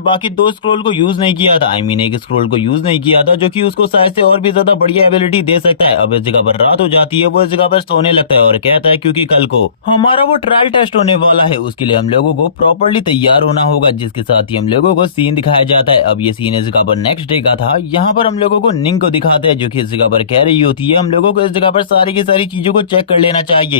बाकी 2 स्क्रोल को यूज नहीं किया था, एक स्क्रोल को यूज नहीं किया था जो कि उसको शायद से और भी ज्यादा बढ़िया एबिलिटी दे सकता है। अब इस जगह पर रात हो जाती है, वो इस जगह पर सोने लगता है और कहता है क्योंकि कल को हमारा वो ट्रायल टेस्ट होने वाला है, उसके लिए हम लोगों को प्रॉपर्ली तैयार होना होगा, जिसके साथ ही हम लोगों को सीन दिखाया जाता है। अब ये सीन इस जगह पर नेक्स्ट डे का था। यहाँ पर हम लोगों को निंग को दिखाते हैं जो कि इस जगह पर कह रही होती है हम लोगों को इस जगह पर सारी की सारी चीजों को चेक कर लेना चाहिए।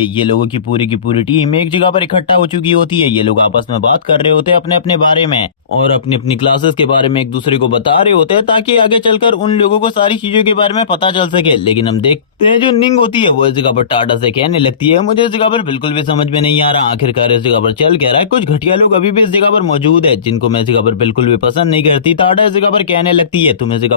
ये लोगों की पूरी टीम एक जगह पर इकट्ठा हो चुकी होती है। ये लोग आपस में बात कर रहे होते हैं अपने अपने बारे में और अपनी अपनी क्लासेस के बारे में एक दूसरे को बता रहे होते हैं ताकि आगे चलकर उन लोगों को सारी चीजों के बारे में पता चल सके। लेकिन हम देखते हैं जो निंग होती है वो इस जगह पर टाटा से कहने लगती है मुझे इस जगह पर बिल्कुल भी समझ में नहीं आ रहा, आखिरकार इस जगह पर चल कह रहा है। कुछ घटिया लोग अभी भी इस जगह पर मौजूद है जिनको मैं इस जगह पर बिल्कुल भी पसंद नहीं करती। टाटा इस जगह पर कहने लगती है तुम इस जगह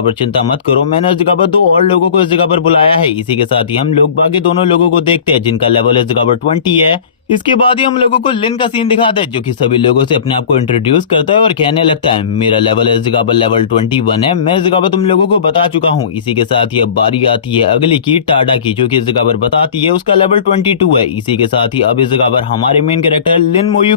पर चिंता मत करो, मैंने इस जगह पर 2 और लोगों को इस जगह पर बुलाया है। इसी के साथ ही हम लोग बाकी दोनों लोगों को देखते हैं जिनका लेवल इस जगह पर 20 है। इसके बाद ही हम लोगों को लिन का सीन दिखाता है जो कि सभी लोगों से अपने आप को इंट्रोड्यूस करता है और कहने लगता है मेरा लेवल इस जगह पर लेवल 21 है, मैं इस जगह पर तुम लोगों को बता चुका हूँ। इसी के साथ ही अब बारी आती है अगली की टाटा की जो कि इस जगह पर बताती है उसका लेवल 22 है। इसी के साथ ही अब इस जगह पर हमारे मेन कैरेक्टर लिन मोयू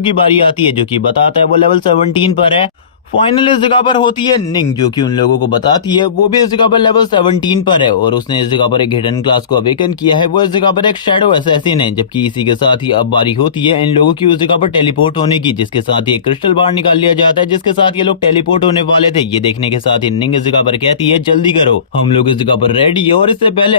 की बारी आती है जो कि बताता है वो लेवल 17 पर है। फाइनल इस जगह पर होती है निंग जो कि उन लोगों को बताती है वो भी इस जगह पर लेवल 17 पर है और उसने इस जगह पर एक हिडन क्लास को अवेकन किया है, वो इस जगह पर एक शैडो असैसिन है। जबकि इसी के साथ ही अब बारी होती है इन लोगों की उस जगह पर टेलीपोर्ट होने की, जिसके साथ ही एक क्रिस्टल बाहर निकाल लिया जाता है जिसके साथ ये लोग टेलीपोर्ट होने वाले थे। ये देखने के साथ ही निंग इस जगह पर कहती है जल्दी करो, हम लोग इस जगह पर रेडी है और इससे पहले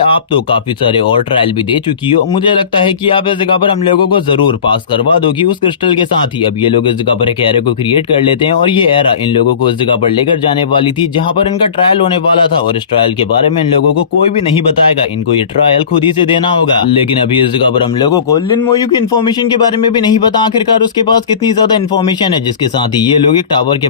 आप तो काफी सारे और ट्रायल भी दे चुकी हो, मुझे लगता है कि आप इस जगह पर हम लोगों को जरूर पास करवा दोगी उस क्रिस्टल के साथ ही। अब ये लोग इस जगह पर एक एरा को क्रिएट कर लेते हैं और ये एरा इन लोगों को इस जगह पर लेकर जाने वाली थी जहां पर इनका ट्रायल होने वाला था और इस ट्रायल के बारे में इन लोगों को कोई भी नहीं बताएगा, इनको ये ट्रायल खुद ही से देना होगा। लेकिन अभी इस जगह पर हम लोगों को लिन मोयू की इन्फॉर्मेशन के बारे में भी नहीं पता आखिरकार उसके पास कितनी ज्यादा इन्फॉर्मेशन है, जिसके साथ ही ये लोग एक टावर के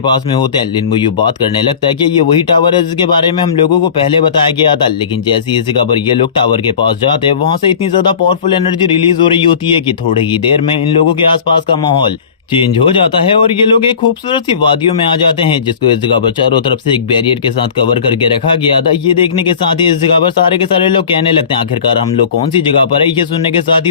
पास में होते हैं। लिन मोयू बात करने लगता है कि ये वही टावर है जिसके बारे में हम लोगों को पहले बताया गया था। लेकिन जैसे ही इस जगह पर ये लोग टावर के पास जाते हैं वहां से इतनी ज्यादा पावरफुल एनर्जी रिलीज हो रही होती है कि थोड़ी ही देर में इन लोगों के आसपास का माहौल चेंज हो जाता है और ये लोग एक खूबसूरत सी वादियों में आ जाते हैं जिसको इस जगह पर चारों तरफ से एक बैरियर के साथ कवर करके रखा गया था। ये देखने के साथ ही इस जगह पर सारे के सारे लोग कहने लगते हैं आखिरकार हम लोग कौन सी जगह पर है। ये सुनने के साथ ही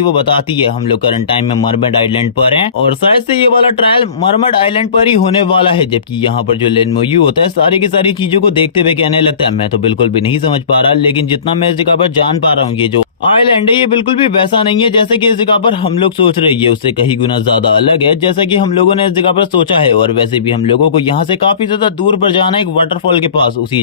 वो बताती है हम लोग करंट टाइम में मरमेड आइलैंड पर हैं और शायद से ये वाला ट्रायल मरमेड आइलैंड पर ही होने वाला है। जबकि यहाँ पर जो लिन मोयू होता है सारी की सारी चीजों को देखते हुए कहने लगता है मैं तो बिल्कुल भी नहीं समझ पा रहा, लेकिन जितना मैं इस जगह पर जान पा रहा हूँ ये जो आइलैंड है ये बिल्कुल भी वैसा नहीं है जैसे कि इस जगह पर हम लोग सोच रहे हैं, उससे कहीं गुना ज्यादा अलग है जैसा कि हम लोगों ने इस जगह पर सोचा है। और वैसे भी हम लोगों को यहाँ से काफी ज्यादा दूर पर जाना है एक वाटरफॉल के पास, उसी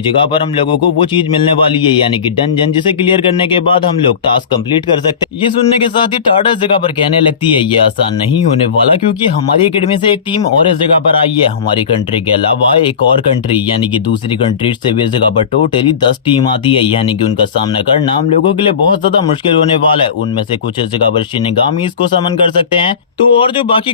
जगह पर हम लोगों को वो चीज मिलने वाली है यानी कि डंजन, जिसे क्लियर करने के बाद हम लोग टास्क कंप्लीट कर सकते हैं। ये सुनने के साथ ही टाटा इस जगह पर कहने लगती है ये आसान नहीं होने वाला क्योंकि हमारी अकेडमी से एक टीम और इस जगह पर आई है, हमारी कंट्री के अलावा एक और कंट्री यानी कि दूसरी कंट्री से भी इस जगह पर टोटली 10 टीम आती है, यानी कि उनका सामना करना हम लोगों के लिए बहुत ज्यादा मुश्किल होने वाला है। उनमें से कुछ इस जगह पर शिनगामीज को समन कर सकते हैं तो और जो बाकी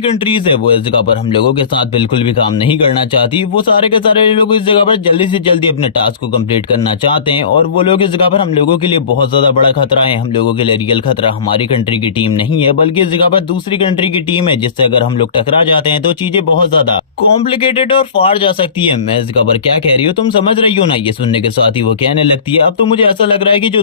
कंट्रीज है वो इस जगह पर हम लोगों के साथ बिल्कुल भी काम नहीं करना चाहती। वो सारे के सारे लोग इस जगह पर जल्दी से जल्दी अपने टास्क को कंप्लीट करना चाहते हैं और वो लोग इस जगह पर हम लोगों के लिए बहुत ज्यादा बड़ा खतरा है। हम लोगों के लिए रियल खतरा हमारी कंट्री की टीम नहीं है बल्कि इस जगह पर दूसरी कंट्री की टीम है, जिससे अगर हम लोग टकरा जाते हैं तो चीजें बहुत ज्यादा कॉम्प्लिकेटेड और फाड़ जा सकती है। मैं इस जगह पर क्या कह रही हूँ तुम समझ रही हो ना। ये सुनने के साथ ही वो कहने लगती है अब तो मुझे ऐसा लग रहा है कि जो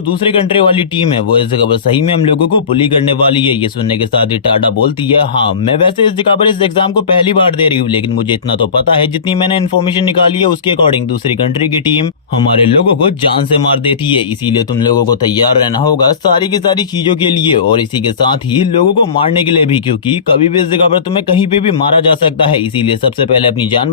दूसरी कंट्री वाली टीम है वो इस जगह पर सही में हम लोगों को बुली करने वाली है। ये सुनने के साथ ही टाटा बोलती है हाँ मैं वैसे इस जगह पर इस एग्जाम को पहली बार दे रही हूँ, लेकिन मुझे इतना तो पता है जितनी मैंने इन्फॉर्मेशन निकाली है उसके अकॉर्डिंग दूसरी कंट्री की टीम हमारे लोगों को जान से मार देती है, इसीलिए तुम लोगों को तैयार रहना होगा सारी की सारी चीजों के लिए और इसी के साथ ही लोगों को मारने के लिए भी, क्योंकि कभी भी इस जगह पर तुम्हें कहीं पे भी मारा जा सकता है। इसीलिए सबसे पहले अपनी जान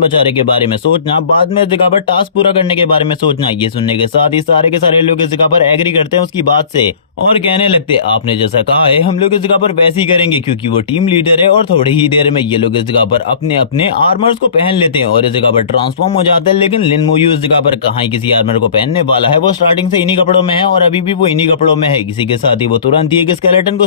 बचाने के बारे में सोचना, बाद में इस जगह पर टास्क पूरा करने के बारे में सोचना। ये सुनने के साथ ही सारे के सारे लोग इस जगह पर एग्री करते हैं उसकी बात से और कहने लगते आपने जैसा कहा है हम लोग इस जगह पर वैसे ही करेंगे, क्योंकि वो टीम लीडर है। और थोड़ी ही देर में ये लोग इस जगह पर अपने अपने आर्मर्स को पहन लेते हैं और इस जगह पर ट्रांसफॉर्म हो जाते हैं। लेकिन लिन मोयू इस जगह पर कहाँ किसी आर्मर को पहनने वाला है, वो स्टार्टिंग से इन्हीं कपड़ों में है और अभी भी वो इन्हीं कपड़ों में है। इसी के साथ ही वो तुरंत ही एक स्केलेटन को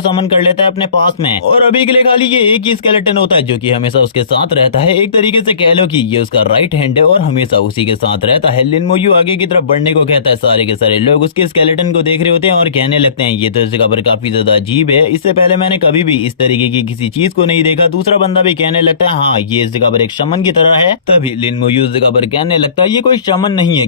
समन कर लेता है अपने पास में और अभी के लिए खाली ये एक ही स्केलेटन होता है जो कि हमेशा उसके साथ रहता है। एक तरीके से कह लो कि ये उसका राइट हैंड है और हमेशा उसी के साथ रहता है। लिन मोयू आगे की तरफ बढ़ने को कहता है, सारे के सारे लोग उसके स्केलेटन को देख रहे होते हैं और कहने लगते सकते हैं। ये तो इस जगह पर काफी ज्यादा अजीब है, इससे पहले मैंने कभी भी इस तरीके की किसी चीज को नहीं देखा। दूसरा बंदा भी कहने लगता है हाँ ये इस जगह पर एक शमन की तरह है। तभी लिन मोयू इस जगह पर कहने लगता है ये कोई शमन नहीं है,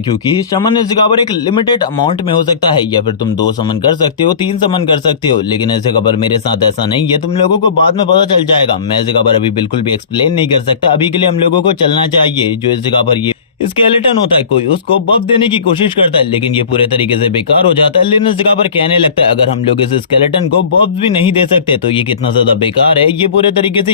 क्योंकि शमन इस जगह पर एक लिमिटेड अमाउंट में हो सकता है, या फिर तुम 2 समन कर सकते हो, 3 समन कर सकते हो, लेकिन इस जगह पर मेरे साथ ऐसा नहीं है। तुम लोगों को बाद में पता चल जाएगा। मैं इस जगह पर अभी बिल्कुल भी एक्सप्लेन नहीं कर सकता। अभी के लिए हम लोगों को चलना चाहिए। जो इस जगह पर ये स्केलेटन होता है, कोई उसको बफ देने की कोशिश करता है, लेकिन ये पूरे तरीके से बेकार हो जाता है। लेकिन इस जगह पर कहने लगता है अगर हम लोग इस स्केलेटन को बफ भी नहीं दे सकते तो ये कितना ज्यादा बेकार है, ये पूरे तरीके से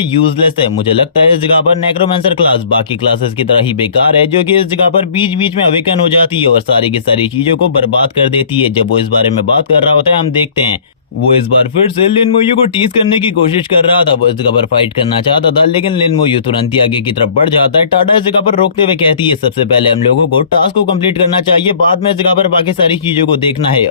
यूजलेस है। मुझे लगता है इस जगह पर नेक्रोमेंसर क्लास बाकी क्लासेस की तरह ही बेकार है, जो कि इस जगह पर बीच बीच में अवेकन हो जाती है और सारी की सारी चीजों को बर्बाद कर देती है। जब वो इस बारे में बात कर रहा होता है, हम देखते हैं वो इस बार फिर से लिन मोयू को टीज करने की कोशिश कर रहा था। वो इस जगह पर फाइट करना चाहता था, लेकिन लिन मोयू तुरंत ही आगे की तरफ बढ़ जाता है। टाटा इस जगह पर रोकते हुए कहती है सबसे पहले हम लोगों को टास्क को कंप्लीट करना चाहिए, बाद में इस जगह पर बाकी सारी चीजों को देखना है।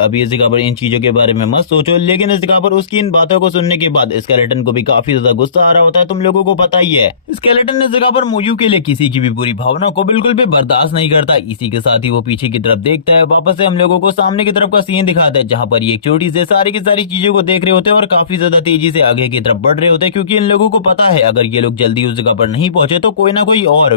अभी इस जगह पर इन चीजों के बारे में मत सोचो। लेकिन इस जगह पर उसकी इन बातों को सुनने के बाद स्केलेटन को भी काफी ज्यादा गुस्सा आ रहा होता है। तुम लोगों को पता ही है स्केलेटन इस जगह पर मोयू के लिए किसी की भी बुरी भावना को बिल्कुल भी बर्दाश्त नहीं करता। इसी के साथ ही वो पीछे की तरफ देखता है। वापस से हम लोगों को सामने की तरफ का सीन दिखाता है, जहाँ पर ये एक चोटी से सारी की सारी चीजों को देख रहे होते हैं और काफी ज्यादा तेजी से आगे की तरफ बढ़ रहे होते हैं, क्योंकि इन लोगों को पता है अगर ये लोग जल्दी उस जगह पर नहीं पहुंचे तो कोई ना कोई और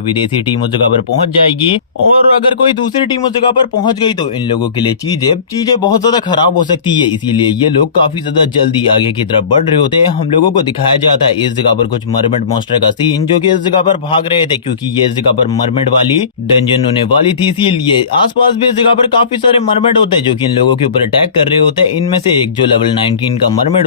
विदेशी टीम उस जगह पर पहुंच जाएगी, और अगर कोई दूसरी टीम उस जगह पर पहुंच गई तो इन लोगों के लिए चीजें बहुत ज्यादा खराब हो सकती है। इसीलिए ये लोग काफी ज्यादा जल्दी आगे की तरफ बढ़ रहे होते हैं। हम लोगों को दिखाया जाता है इस जगह पर कुछ मरमेड मॉन्स्टर का सीन, जो कि इस जगह पर भाग रहे थे, क्योंकि ये इस जगह पर मरमेड वाली डंजन होने वाली थी। इसीलिए आसपास भी इस जगह पर काफी सारे मरमेड होते हैं जो कि इन लोगों के ऊपर अटैक कर रहे होते हैं। इनमें से एक जो लेवल 19 का मरमेड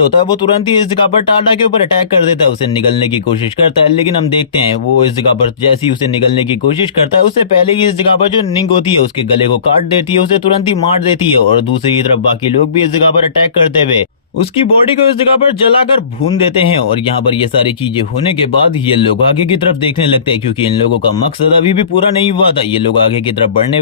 होता है वो तुरंत ही इस जगह पर टाटा के ऊपर अटैक कर देता है, उसे निगलने की कोशिश करता है। लेकिन हम देखते हैं वो इस जगह पर जैसे ही उसे निगलने की कोशिश करता है, उससे पहले ही इस जगह पर जो निंग होती है उसके गले को काट देती है, उसे तुरंत ही मार देती है। और दूसरी तरफ बाकी लोग भी इस जगह पर अटैक करते हुए उसकी बॉडी को इस जगह पर जलाकर भून देते हैं। और यहाँ पर ये सारी चीजें होने के बाद ये लोग आगे की तरफ देखने लगते हैं, क्योंकि इन लोगों का मकसद अभी भी पूरा नहीं हुआ था। ये लोग आगे की तरफ बढ़ने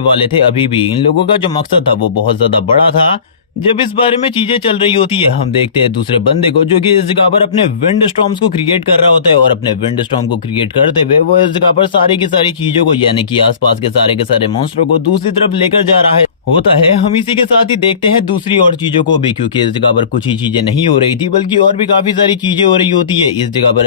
वाले थे। अभी भी इन लोगों का जो मकसद था वो बहुत ज्यादा बड़ा था। जब इस बारे में चीजें चल रही होती है, हम देखते हैं दूसरे बंदे को जो कि इस जगह पर अपने विंड स्टॉर्म्स को क्रिएट कर रहा होता है, और अपने विंड स्टॉर्म को क्रिएट करते हुए वो इस जगह पर सारी की सारी चीजों को, यानी कि आसपास के सारे मॉन्स्टर को दूसरी तरफ लेकर जा रहा होता है। हम इसी के साथ ही देखते हैं दूसरी और चीजों को भी, क्योंकि इस जगह पर कुछ ही चीजें नहीं हो रही थी बल्कि और भी काफी सारी चीजें हो रही होती है। इस जगह पर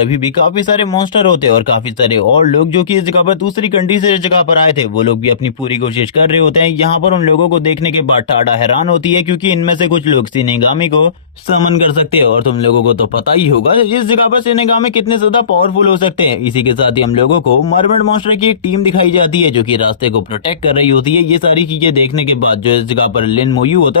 अभी भी काफी सारे मॉन्स्टर होते हैं और काफी सारे और लोग जो कि इस जगह पर दूसरी कंट्री से इस जगह पर आए थे, वो लोग भी अपनी पूरी कोशिश कर रहे होते हैं। यहाँ पर उन लोगों को देखने के बाद टाटा हैरान होती है, क्योंकि इनमें से कुछ लोग सिनेगामी को समन कर सकते हैं, और तुम लोगों को तो पता ही होगा इस जगह पर सिनेगामी कितने ज्यादा पावरफुल हो सकते हैं। इसी के साथ ही हम लोगों को मरमेड मॉन्स्टर की एक टीम दिखाई जाती है जो कि रास्ते को प्रोटेक्ट कर रही होती है। ये सारी चीजें देखने के बाद जो इस जगह पर लिन मोयू होता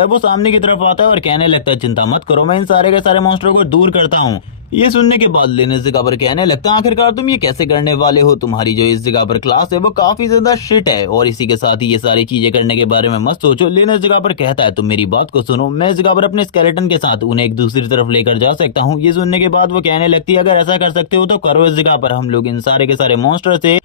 है वो सामने की तरफ आता है और कहने लगता है चिंता मत करो, मैं इन सारे के सारे मॉन्स्टरों को दूर करता हूँ। ये सुनने के बाद लिन इस जगह पर कहने लगता है आखिरकार तुम ये कैसे करने वाले हो, तुम्हारी जो इस जगह पर क्लास है वो काफी ज्यादा शिट है, और इसी के साथ ही ये सारी चीजें करने के बारे में मत सोचो। लिन इस जगह पर कहता है तुम मेरी बात को सुनो, मैं इस जगह पर अपने स्केलेटन के साथ उन्हें एक दूसरी तरफ लेकर जा सकता हूँ। ये सुनने के बाद वो कहने लगती है अगर ऐसा कर सकते हो तो करो, इस जगह पर हम लोग इन सारे के सारे मॉन्स्टर से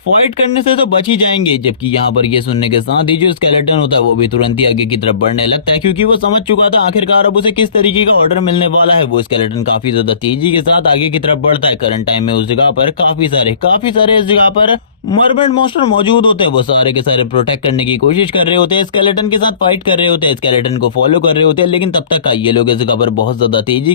फाइट करने से तो बच ही जाएंगे। जबकि यहाँ पर ये सुनने के साथ ही जो स्केलेटन होता है वो भी तुरंत ही आगे की तरफ बढ़ने लगता है, क्योंकि वो समझ चुका था आखिरकार अब उसे किस तरीके का ऑर्डर मिलने वाला है। वो स्केलेटन काफी ज्यादा तेजी के साथ आगे की तरफ बढ़ता है। करंट टाइम में उस जगह पर काफी सारे इस जगह पर मरमेड मॉन्स्टर मौजूद होते हैं। वो सारे के सारे प्रोटेक्ट करने की कोशिश कर रहे होते हैं, स्केलेटन के साथ फाइट कर रहे होते हैं, स्केलेटन को फॉलो कर रहे होते हैं। लेकिन तब तक का ये लोग इस जगह पर बहुत ज्यादा तेजी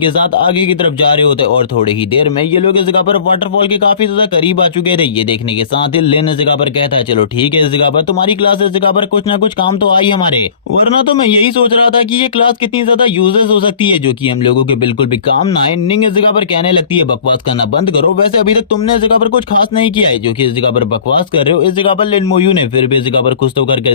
के साथ आगे की तरफ जा रहे होते हैं, और थोड़ी ही देर में ये लोग इस जगह पर वाटरफॉल के काफी ज्यादा करीब आ चुके थे। ये देखने के साथ ही लिन इस जगह पर कहता है चलो ठीक है, इस जगह पर तुम्हारी क्लास इस जगह पर कुछ ना कुछ काम तो आई हमारे, वरना तो मैं यही सोच रहा था कि ये क्लास कितनी ज्यादा यूजलेस हो सकती है, जो कि हम लोगों के बिल्कुल भी काम ना आए। निंग इस जगह पर कहने लगती है बकवास करना बंद करो, वैसे अभी तक तुमने इस जगह पर कुछ खास नहीं किया है जो कि इस जगह पर बकवास कर रहे हो। इस जगह पर लिन मोयू ने फिर भी इस जगह पर कुछ तो करके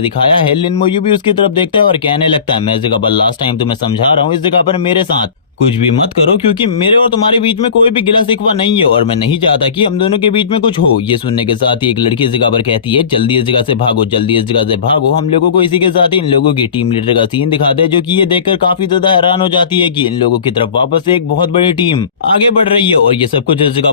दिखाया है। लिन मोयू भी उसकी तरफ देखता है और कहने लगता है मैं इस जगह पर लास्ट टाइम तुम्हें समझा रहा हूँ, इस जगह पर मेरे साथ कुछ भी मत करो, क्योंकि मेरे और तुम्हारे बीच में कोई भी गिला शिकवा नहीं है और मैं नहीं चाहता कि हम दोनों के बीच में कुछ हो। ये सुनने के साथ ही एक लड़की इस जगह पर कहती है जल्दी इस जगह से भागो, जल्दी इस जगह से भागो। हम लोगों को इसी के साथ ही इन लोगों की टीम लीडर का सीन दिखाते हैं, जो कि ये देखकर काफी ज्यादा हैरान हो जाती है कि इन लोगों की तरफ वापस से एक बहुत बड़ी टीम आगे बढ़ रही है। और ये सब कुछ इस जगह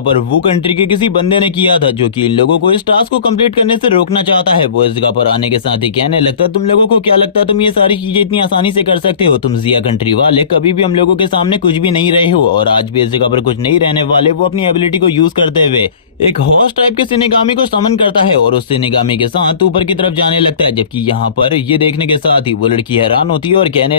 पर वो कंट्री के किसी बंदे ने किया था जो कि इन लोगों को इस टास्क को कंप्लीट करने से रोकना चाहता है। वो इस जगह पर आने के साथ ही कहने लगता है तुम लोगों को क्या लगता है तुम ये सारी चीजें इतनी आसानी से कर सकते हो? तुम जिया कंट्री वाले कभी भी हम लोगों के सामने कुछ भी नहीं रहे हो, और आज भी इस जगह पर कुछ नहीं रहने वाले। वो अपनी एबिलिटी को यूज करते हुए एक हॉर्स टाइप के सिनेगामी को समन करता है और उस सिनेगामी के साथ ऊपर की तरफ जाने लगता है। जबकि यहाँ पर ये देखने के साथ ही वो लड़की हैरान होती है और कहने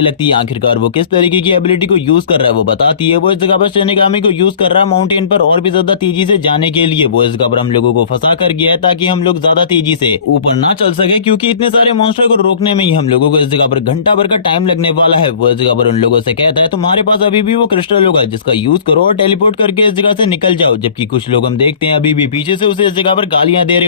लगती है आखिरकार वो किस तरीके की एबिलिटी को यूज कर रहा है। वो बताती है वो इस जगह पर सिनेगामी को यूज कर रहा है माउंटेन पर और भी ज्यादा तेजी से जाने के लिए। वो इस जगह पर हम लोगों को फंसा कर गया है ताकि हम लोग ज्यादा तेजी से ऊपर ना चल सके, क्योंकि इतने सारे मॉन्स्टर को रोकने में ही हम लोगों को इस जगह पर घंटा भर का टाइम लगने वाला है। वो इस जगह पर उन लोगों से कहता है तुम्हारे पास अभी भी वो क्रिस्टल होगा जिसका यूज करो और टेलीपोर्ट करके इस जगह से निकल जाओ। जबकि कुछ लोग हम देखते हैं अभी भी पीछे से उसे इस जगह पर गालियां दे रहे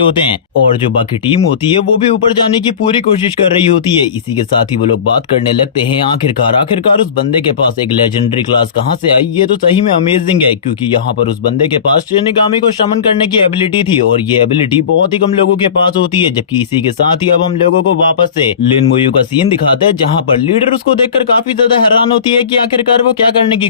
होते हैं और जो बाकी टीम होती है वो भी ऊपर जाने की पूरी कोशिश कर रही होती है। इसी के साथ ही वो लोग बात करने लगते हैं आखिरकार उस बंदे के पास एक लेजेंडरी क्लास कहां से आई। ये तो सही में अमेजिंग है, क्योंकि यहाँ पर उस बंदे के पास शिनिगामी को शमन करने की एबिलिटी थी और ये एबिलिटी बहुत ही कम लोगों के पास होती है। जबकि इसी के साथ ही अब हम लोगों को वापस से लिन मोयू का सीन दिखाते हैं जहाँ पर लीडर उसको देखकर काफी ज्यादा हैरान होती है कि आखिरकार वो क्या करने की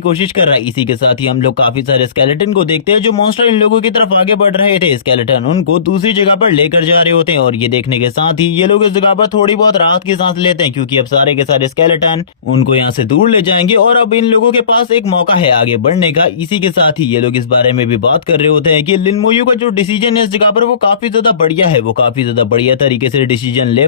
कोशिश कर रहा है। इसी के साथ ही हम लोग काफी सारे स्केलेटन को देखते हैं जो मॉन्स्टर इन लोगों की तरफ आगे बढ़ रहे थे। स्केलेटन उनको दूसरी जगह पर लेकर जा रहे होते हैं और ये देखने के साथ ही ये लोग इस जगह पर थोड़ी बहुत राहत की सांस लेते हैं, क्योंकि अब सारे के सारे स्केलेटन उनको यहाँ से दूर ले जाएंगे और अब इन लोगों के पास एक मौका है आगे बढ़ने का। इसी के साथ ही ये लोग इस बारे में भी बात कर रहे होते हैं कि लिन मोयू का जो डिसीजन है इस जगह पर वो काफी ज्यादा बढ़िया है, वो काफी ज्यादा बढ़िया तरीके से डिसीजन ले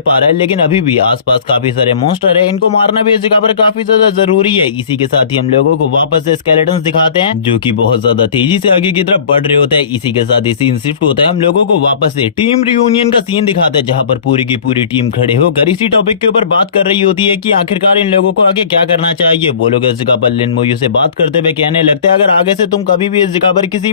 पा रहा है। लेकिन अभी भी आसपास काफी सारे मॉन्स्टर है, इनको मारना भी इस जगह पर काफी ज्यादा जरूरी है। इसी के साथ ही हम लोगों को वापस से स्केलेटन्स दिखाते हैं जो कि बहुत ज्यादा तेजी से आगे की तरफ बढ़ रहे होते हैं। इसी के साथ ही सीन शिफ्ट होता है, हम लोगों को वापस से टीम रियूनियन का सीन दिखाते हैं जहां पर पूरी की पूरी टीम खड़े होकर इसी टॉपिक के ऊपर बात कर रही होती है कि आखिरकार इन लोगों को आगे क्या करना चाहिए। वो लोग इस जगह पर लिन मोयू से बात करते हुए कहने लगते हैं अगर आगे से तुम कभी भी इस जगह पर किसी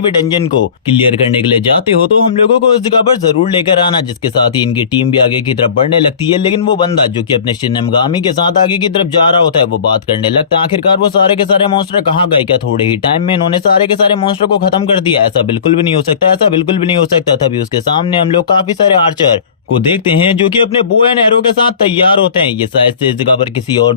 भी डंजन को क्लियर करने के लिए जाते हो तो हम लोगों को इस जगह पर जरूर लेकर आना। जिसके साथ ही इनकी टीम भी आगे की तरफ बढ़ने लगती है। लेकिन वो बंदा जो कि अपने शिनगामी के साथ आगे की तरफ जा रहा होता है वो बात करने लगता है आखिरकार वो सारे के सारे मॉन्स्टर कहाँ गए, क्या थोड़े ही टाइम में इन्होंने सारे के सारे मॉन्स्टर को खत्म कर दिया? ऐसा बिल्कुल भी नहीं हो सकता, ऐसा बिल्कुल भी नहीं हो सकता। तभी उसके सामने हम लोग काफी सारे आर्चर को देखते हैं जो कि अपने बो एंड एरो के साथ तैयार होते हैं। ये शायद से इस जगह पर किसी और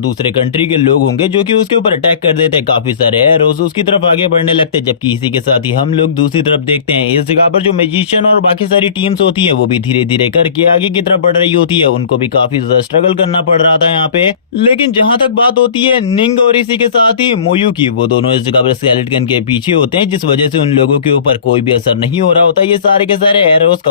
दूसरे कंट्री के लोग होंगे जो कि उसके ऊपर अटैक कर देते हैं। काफी सारे एरोज उसकी तरफ आगे बढ़ने लगते हैं। जबकि इसी के साथ ही हम लोग दूसरी तरफ देखते हैं इस जगह पर जो मैजिशियन और बाकी सारी टीम्स होती है वो भी धीरे धीरे करके आगे की तरफ बढ़ रही होती है। उनको भी काफी ज्यादा स्ट्रगल करना पड़ रहा था यहाँ पे। लेकिन जहां तक बात होती है निंग और इसी के साथ ही मोयू की, वो दोनों इस जगह पर स्केलेटन के पीछे होते हैं जिस वजह से उन लोगों के ऊपर कोई भी असर नहीं हो रहा होता। ये सारे के सारे एरोज का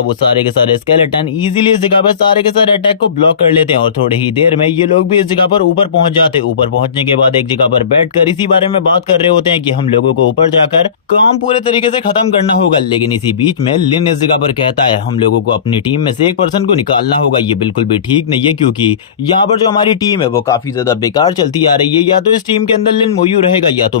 वो सारे के सारे स्केलेटन इजीली इस जगह पर सारे के सारे अटैक को ब्लॉक कर लेते हैं और थोड़ी ही देर में ये लोग भी इस जगह पर ऊपर पहुंच जाते हैं। ऊपर पहुंचने के बाद एक जगह पर बैठकर इसी बारे में बात कर रहे होते हैं कि हम लोगों को ऊपर जाकर काम पूरे तरीके से खत्म करना होगा। लेकिन इसी बीच में लिन इस जगह पर कहता है हम लोगों को अपनी टीम में से एक पर्सन को निकालना होगा। ये बिल्कुल भी ठीक नहीं है, क्योंकि यहाँ पर जो हमारी टीम है वो काफी ज्यादा बेकार चलती आ रही है। या तो इस टीम के अंदर लिन मोयू रहेगा या तो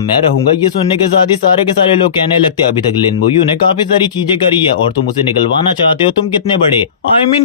मैं रहूंगा। ये सुनने के साथ ही सारे के सारे लोग कहने लगते हैं अभी तक लिन मोयू ने काफी सारी चीजें करी है और तुम उसे निकलवाना चाहते हो, तुम कितने बड़े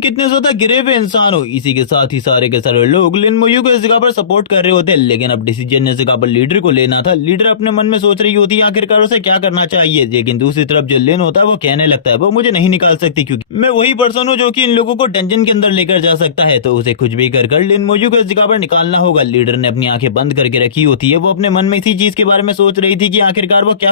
कितने ज्यादा गिरे हुए इंसान हो। इसी के साथ ही सारे के सारे लोग लिन मोयू को इस जगह पर सपोर्ट कर रहे होते हैं। लेकिन अब डिसीजन इस जगह पर लीडर को लेना था। लीडर अपने मन में सोच रही होती है आखिरकार उसे क्या करना चाहिए। लेकिन दूसरी तरफ जो लिन होता है वो कहने लगता है वो मुझे नहीं निकाल सकती, क्योंकि मैं वही पर्सन हूँ जो कि इन लोगों को डंजन के अंदर लेकर जा सकता है। तो उसे कुछ भी कर लिन मोयू को इस जगह पर निकालना होगा। लीडर ने अपनी आंखें बंद करके रखी होती है। वो अपने मन में इसी चीज के बारे में सोच रही थी कि आखिरकार वो क्या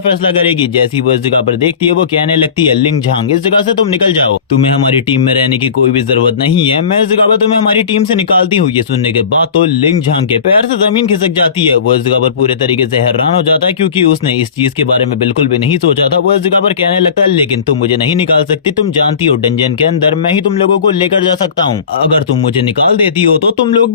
फैसला करेगी। जैसी वो इस जगह पर देखती है वो कहने लगती है लिंग झांग इस जगह से तुम निकल जाओ, तुम्हें हमारी टीम में रहने की कोई भी जरूरत नहीं है। मैं इस जगह पर तुम्हें हमारी टीम से निकालती हूँ। ये सुनने के बाद तो लिंग झांग के पैर से जमीन खिसक जाती है। वो इस जगह पर पूरे तरीके से हैरान हो जाता है, क्योंकि उसने इस चीज के बारे में बिल्कुल भी नहीं सोचा था। वो इस जगह पर कहने लगता है लेकिन तुम मुझे नहीं निकाल सकती, तुम जानती हो डंजन के अंदर मैं ही तुम लोगों को लेकर जा सकता हूँ। अगर तुम मुझे निकाल देती हो तो तुम लोग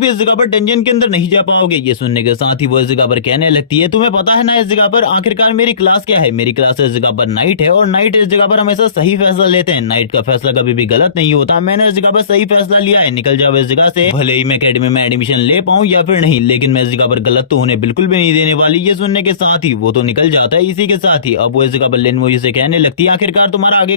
भी इस जगह पर डंजन के अंदर नहीं जा पाओगे। ये सुनने के साथ ही वो इस जगह पर कहने लगती है तुम्हें पता है ना इस जगह पर आखिरकार मेरी क्लास क्या है। मेरी क्लास इस जगह पर नाइट है और नाइट इस जगह पर हमेशा सही फैसला लेते हैं। नाइट का फैसला कभी भी गलत नहीं होता। मैंने इस जगह पर सही फैसला लिया है, निकल जाओ इस जगह से। भले ही मैं एकेडमी में एडमिशन ले पाऊं या फिर नहीं, लेकिन मैं इस जगह पर गलत तो उन्हें बिल्कुल भी नहीं देने वाली। ये सुनने के साथ ही वो तो निकल जाता है। इसी के साथ ही अब वो इस जगह पर लिन मोयू से कहने लगती है आखिरकार तुम्हारा आगे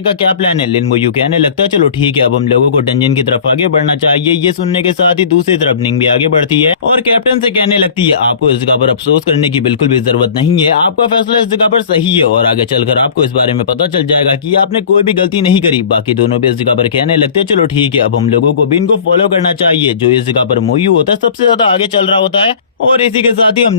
का क्या प्लान है। लिन मोयू कहने लगता है चलो ठीक है अब हम लोगों को डंजन की तरफ आगे बढ़ना चाहिए। ये सुनने के साथ ही दूसरी तरफ निंग भी आगे बढ़ती है और कैप्टन से कहने लगती है आपको इस जगह पर अफसोस करने की बिल्कुल भी जरूरत नहीं है। आपका फैसला इस जगह पर सही है और आगे चलकर आपको इस बारे में पता चल जाएगा कि आपने कोई भी गलती नहीं करी। बाकी दोनों भी इस जगह पर कहने लगते हैं चलो ठीक है अब हम लोगों को भी इनको फॉलो करना चाहिए। जो इस जगह पर मोयू होता है सबसे ज्यादा आगे चल रहा होता है। और इसी के साथ ही हम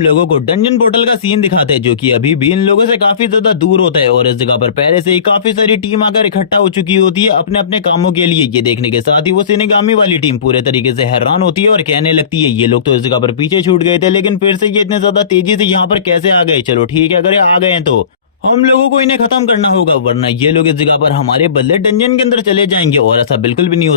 लोगों को डंजन पोर्टल का सीन दिखाते हैं जो कि अभी भी इन लोगों से काफी ज्यादा दूर होता है। और इस जगह पर पहले से ही काफी सारी टीम आकर इकट्ठा हो चुकी होती है अपने अपने कामों के लिए। ये देखने के साथ ही वो सिनेगामी वाली टीम पूरे तरीके से हैरान होती है और कहने लगती है ये लोग तो इस जगह पर पीछे छूट गए थे, लेकिन फिर से ये इतने ज्यादा तेजी से यहाँ पर कैसे आ गए। चलो ठीक है अगर ये आ गए हैं तो हम लोगों को इन्हें खत्म करना होगा, वरना ये लोग इस जगह पर हमारे बदले डंजन के अंदर चले जाएंगे और ऐसा बिल्कुल भी नहीं हो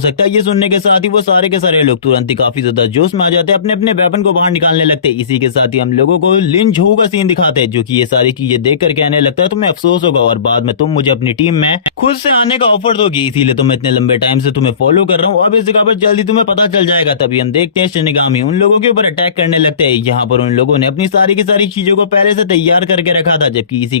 सकता। ये सुनने के साथ ही वो सारे के सारे लोग तुरंत ही काफी ज्यादा जोश में आ जाते हैं, अपने अपने वेपन को बाहर निकालने लगते हैं। इसी के साथ ही हम लोगों को लिन झू का सीन दिखाते हैं, जो कि ये सारी चीजें देख कर कहने लगता है तुम्हें अफसोस होगा और बाद में तुम मुझे अपनी टीम में खुद से आने का ऑफर दोगी, इसीलिए तो मैं इतने लंबे टाइम से तुम्हें फॉलो कर रहा हूँ। अब इस जगह पर जल्दी तुम्हें पता चल जाएगा। तभी हम देखते हैं शिनिगामी उन लोगों के ऊपर अटैक करने लगते हैं। यहाँ पर उन लोगों ने अपनी सारी की सारी चीजों को पहले से तैयार करके रखा था, जबकि इसी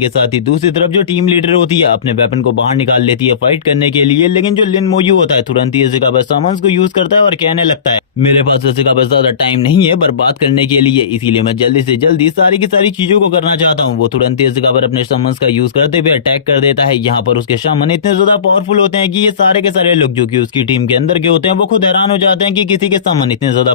के साथ ही दूसरी तरफ जो टीम लीडर होती है अपने वेपन को बाहर निकाल लेती है फाइट करने के लिए। लेकिन जो लिन मोयू होता है तुरंत ही इस जगह पर समन्स को यूज करता है और कहने लगता है मेरे पास इस जगह पर ज्यादा टाइम नहीं है बर्बाद करने के लिए, इसीलिए मैं जल्दी से जल्दी सारी की सारी चीजों को करना चाहता हूँ। वो तुरंत ही इस जगह पर अपने समन्स का यूज करते हुए अटैक कर देता है। यहाँ पर उसके शामन इतने ज्यादा पावरफुल होते हैं कि ये सारे के सारे लोग जो कि उसकी टीम के अंदर के होते हैं वो खुद हैरान हो जाते हैं कि किसी के सामन इतने ज्यादा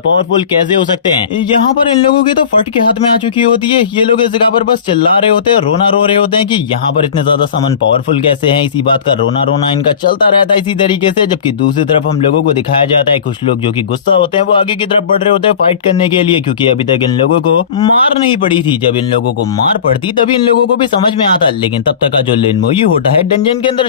पावरफुल कैसे हो सकते हैं। यहाँ पर इन लोगों की तो फट के हाथ में आ चुकी होती है। ये लोग इस जगह पर बस चिल्ला रहे होते हैं, रोना रो रहे होते हैं कि यहाँ पर इतने ज्यादा सामान पावरफुल कैसे हैं। इसी बात का रोना रोना इनका चलता रहता है इसी तरीके से। जबकि दूसरी तरफ हम लोगों को दिखाया जाता है कुछ लोग जो कि गुस्सा होते हैं वो आगे की तरफ बढ़ रहे होते हैं फाइट करने के लिए, क्योंकि अभी तक इन लोगों को मार नहीं पड़ी थी। जब इन लोगों को मार पड़ती तभी इन लोगों को भी समझ में आता, लेकिन तब तक का जो लिन मोयू होता है डंजन के अंदर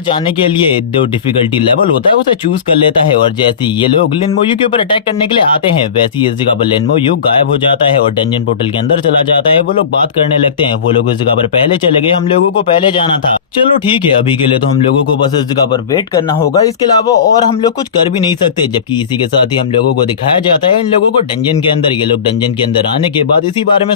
जाने के लिए जो डिफिकल्टी लेवल होता है उसे चूज कर लेता है। और जैसे ये लोग लिन मोयू के ऊपर अटैक करने के लिए आते हैं वैसे ही इस जगह पर लिन मोयू गायब हो जाता है और डंजन पोर्टल के अंदर चला जाता है। वो लोग बात करने लगते हैं, वो लोग इस जगह पर पहले चले गए, हम लोगों को पहले जाना था। चलो ठीक है, अभी के लिए तो हम लोगों को बस इस जगह पर वेट करना होगा, इसके अलावा और हम लोग कुछ कर भी नहीं सकते। जबकि इसी के साथ ही हम लोगों को दिखाया जाता है इन लोगों को डंजन के अंदर। ये लोग डंजन के अंदर आने के बाद इसी बारे में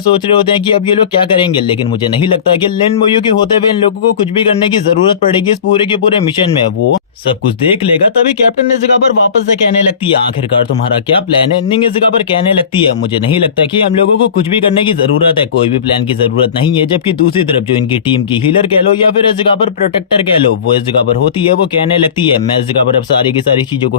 सोच रहे होते हैं कि अब ये लोग क्या करेंगे, लेकिन मुझे नहीं लगता कि लिन मोयू के होते हुए इन लोगों को कुछ भी करने की जरूरत पड़ेगी इस पूरे के पूरे मिशन में। वो सब कुछ देख लेगा। तभी कैप्टन इस जगह पर वापस से कहने लगती है आखिरकार तुम्हारा क्या प्लान है। निंग इस जगह पर कहने लगती है मुझे नहीं लगता कि हम लोगों को कुछ भी करने की जरूरत है, कोई भी प्लान की जरूरत नहीं है। जबकि दूसरी तरफ जो इनकी टीम की हीलर कह लो या फिर इस जगह पर प्रोटेक्टर कह लो वो इस जगह पर होती है, वो कहने लगती है मैं इस जगह पर अब सारी की सारी चीजों को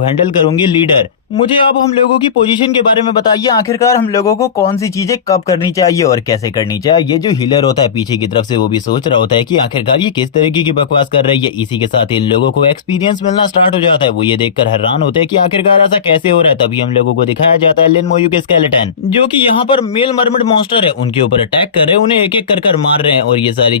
हैंडल करूंगी लीडर। मुझे अब हम लोगों की पोजीशन के बारे में बताइए, आखिरकार हम लोगों को कौन सी चीजें कब करनी चाहिए और कैसे करनी चाहिए। जो हीलर होता है पीछे की तरफ से वो भी सोच रहा होता है कि आखिरकार ये किस तरीके की बकवास कर रही है। इसी के साथ इन लोगों को एक्सपीरियंस मिलना स्टार्ट हो जाता है। वो ये देखकर हैरान होते हैं कि आखिरकार ऐसा कैसे हो रहा है। तभी हम लोगों को दिखाया जाता है लिन मोयू के स्केलेटन जो कि यहाँ पर मेल मर्मिड मॉन्स्टर है उनके ऊपर अटैक कर रहे हैं, उन्हें एक एक कर मार रहे हैं। और ये सारी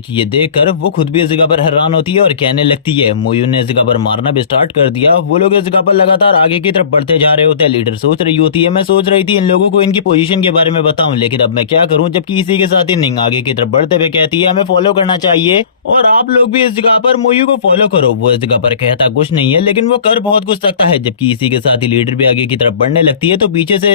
चीजें देखकर वो खुद भी इस जगह पर हैरान होती है और कहने लगती है मोयू ने इस जगह पर मारना भी स्टार्ट कर दिया। वो लोग इस जगह पर लगातार आगे की तरफ बढ़ते जा रहे होते हैं। लीडर सोच रही होती है मैं सोच रही थी इन लोगों को इनकी पोजीशन के बारे में बताऊं, लेकिन अब मैं क्या करूं। जबकि इसी के साथ ही निंग आगे की तरफ बढ़ते हुए कहती है हमें फॉलो करना चाहिए और आप लोग भी इस जगह पर मोयू को फॉलो करो। वो इस जगह पर कहता कुछ नहीं है लेकिन वो कर बहुत कुछ सकता है। जबकि इसी के साथ ही लीडर भी आगे की तरफ बढ़ने लगती है तो पीछे से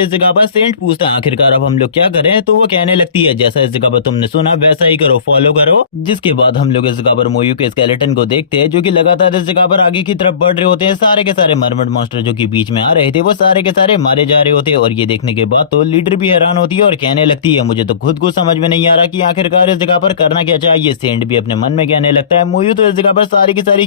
इस जगह पर सेंट पूछता है आखिरकार अब हम लोग क्या करें। तो वो कहने लगती है जैसा इस जगह पर तुमने सुना वैसा ही करो, फॉलो करो। जिसके बाद हम लोग इस जगह पर मोयू के स्केलेटन को देखते हैं जो कि लगातार इस जगह पर आगे की तरफ बढ़ रहे होते हैं। सारे के सारे मर्मड मॉन्स्टर जो कि बीच में आ रहे थे वो सारे के सारे मारे जा रहे होते हैं। और ये देखने के बाद तो लीडर भी हैरान होती है और कहने लगती है मुझे तो खुद को समझ में नहीं आ रहा कि आखिरकार इस जगह पर करना क्या चाहिए। सेंट भी अपने मन में कहने लगता है मोयू तो इस जगह पर सारी की सारी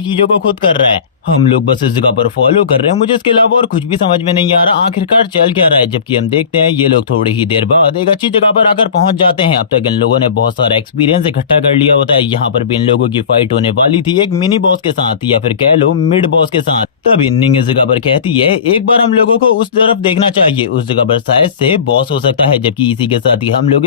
चीजों को खुद कर रहा है, हम लोग बस इस जगह पर फॉलो कर रहे हैं, मुझे इसके अलावा और कुछ भी समझ में नहीं आ रहा आखिरकार चल क्या रहा है। जबकि हम देखते हैं ये लोग थोड़ी ही देर बाद एक अच्छी जगह पर आकर पहुंच जाते हैं। अब तक इन लोगों ने बहुत सारा एक्सपीरियंस इकट्ठा कर लिया होता है। यहाँ पर भी इन लोगों की फाइट होने वाली थी एक मिनी बॉस के साथ या फिर कह लो मिड बॉस के साथ। तब निंग इस जगह पर कहती है एक बार हम लोगों को उस तरफ देखना चाहिए, उस जगह पर शायद से बॉस हो सकता है। जबकि इसी के साथ ही हम लोग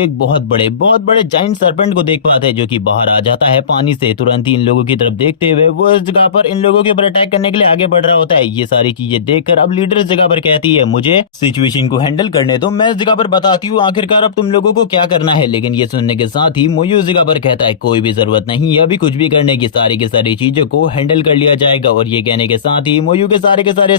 एक बहुत बड़े जाइंट सर्पेंट को देख पाते हैं जो कि बाहर आ जाता है पानी से। तुरंत ही इन लोगों की तरफ देखते हुए वो इस जगह पर इन लोगों के ऊपर अटैक करने के लिए आगे बढ़ रहा होता है। ये सारी चीजें देखकर अब लीडर इस जगह पर कहती है मुझे सिचुएशन को हैंडल करने दो, मैं इस जगह पर बताती हूँ आखिरकार अब तुम लोगों को क्या करना है। लेकिन ये सुनने के साथ ही मोयू इस जगह पर कहता है कोई भी जरूरत नहीं है अभी कुछ भी करने की, सारी की सारी चीजों को हैंडल कर लिया जाएगा। और ये कहने के साथ ही मोयू के सारे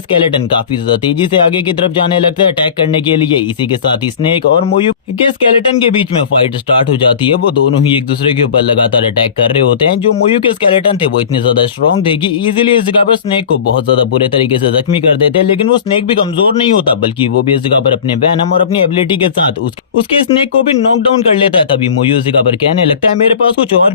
स्केलेटन काफी ज्यादा तेजी से आगे की तरफ जाने लगते हैं अटैक करने के लिए। इसी के साथ ही स्नेक और मोयू के स्केलेटन के बीच में फाइट स्टार्ट हो जाती है। वो दोनों ही एक दूसरे के ऊपर लगातार अटैक कर रहे होते हैं। जो मोयू के स्केलेटन थे वो इतने ज्यादा स्ट्रॉन्ग थे कि इजीली इस जगह पर स्नेक को बहुत ज्यादा बुरे तरीके से जख्मी कर देते हैं। लेकिन वो स्नेक भी कमजोर नहीं होता बल्कि वो भी इस जगह पर अपने वैनम और अपनी एबिलिटी के साथ उसके स्नेक को भी नॉक डाउन कर लेता है। तभी मोयू इस जगह पर कहने लगता है मेरे पास कुछ और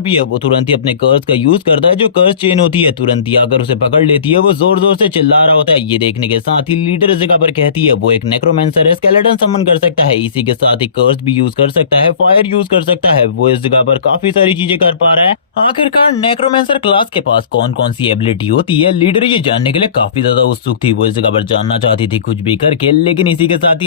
भी है। वो तुरंत ही अपने कर्स का यूज करता है, जो कर्स चेन होती है तुरंत ही आकर उसे पकड़ लेती है। वो जोर जोर से चिल्ला रहा होता है। ये देखने के साथ ही लीडर इस जगह पर कहती है वो एक नेक्रोमेंसर है, स्केलेटन समन कर सकता है, इसी के साथ ही कर्स भी यूज कर सकता है, फायर यूज कर सकता है। वो इस जगह पर काफी सारी चीजें कर पा रहा है। आखिरकार नेक्रोमेंसर क्लास के पास कौन कौन सी एबिलिटी होती है लीडर लीडर ये जानने के लिए काफी ज्यादा उत्सुक थी। वो इस जगह पर जानना चाहती थी कुछ भी करके, लेकिन इसी के साथ ही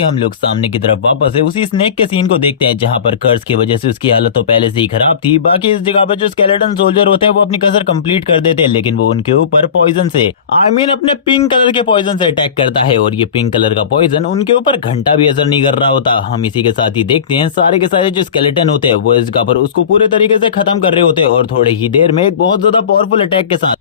हम लोग सामने की तरफ वापस है उसी स्नेक के सीन को देखते हैं, जहाँ पर कर्ज की वजह से उसकी हालत तो पहले से ही खराब थी। बाकी इस जगह पर जो स्केलेटन सोल्जर होते हैं वो अपनी कसर कंप्लीट कर देते हैं, लेकिन वो उनके ऊपर पॉइजन से अपने पिंक कलर के पॉइजन से अटैक करता है, और ये पिंक कलर का पॉइजन उनके ऊपर घंटा भी असर नहीं कर रहा होता। हम इसी के साथ ही देखते हैं सारे के सारे जो स्केलेटन होते हैं वो इस जगह पर उसको पूरे तरीके से खत्म कर रहे होते हैं, और थोड़े ही देर में एक बहुत ज्यादा पावरफुल अटैक के साथ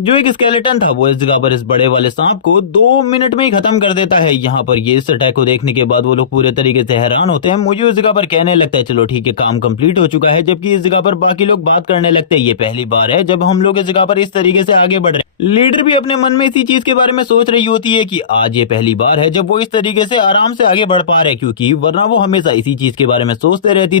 जो एक स्केलेटन था वो इस जगह पर इस बड़े वाले सांप को 2 मिनट में ही खत्म कर देता है। यहाँ पर ये इस अटैक को देखने के बाद वो लोग पूरे तरीके से हैरान होते हैं। मुझे उस जगह पर कहने लगता है चलो ठीक है काम कंप्लीट हो चुका है, जबकि इस जगह पर बाकी लोग बात करने लगते हैं ये पहली बार है जब हम लोग इस जगह पर इस तरीके से आगे बढ़ रहे हैं। लीडर भी अपने मन में इसी चीज के बारे में सोच रही होती है कि आज ये पहली बार है जब वो इस तरीके से आराम से आगे बढ़ पा रहे, क्योंकि वरना वो हमेशा इसी चीज के बारे में सोचते रहती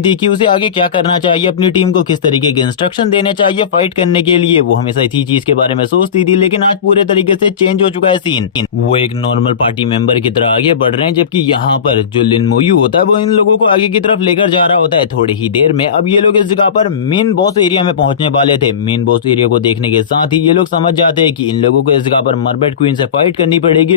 थी कि उसे आगे क्या करना चाहिए, अपनी टीम को किस तरीके के इंस्ट्रक्शन देने चाहिए फाइट करने के लिए। वो हमेशा इसी चीज के बारे में सोचती थी, लेकिन आज पूरे तरीके से चेंज हो चुका है सीन। वो एक नॉर्मल पार्टी मेंबर की तरह आगे बढ़ रहे हैं, जबकि यहाँ पर जो लिन मोयू होता है वो इन लोगों को आगे की तरफ लेकर जा रहा होता है। थोड़ी ही देर में अब ये लोग इस जगह पर मेन बॉस एरिया में पहुंचने वाले थे। मेन बॉस एरिया को देखने के साथ ही ये लोग समझ जाते हैं कि इन लोगों को इस जगह पर मरमेड क्वीन से फाइट करनी पड़ेगी,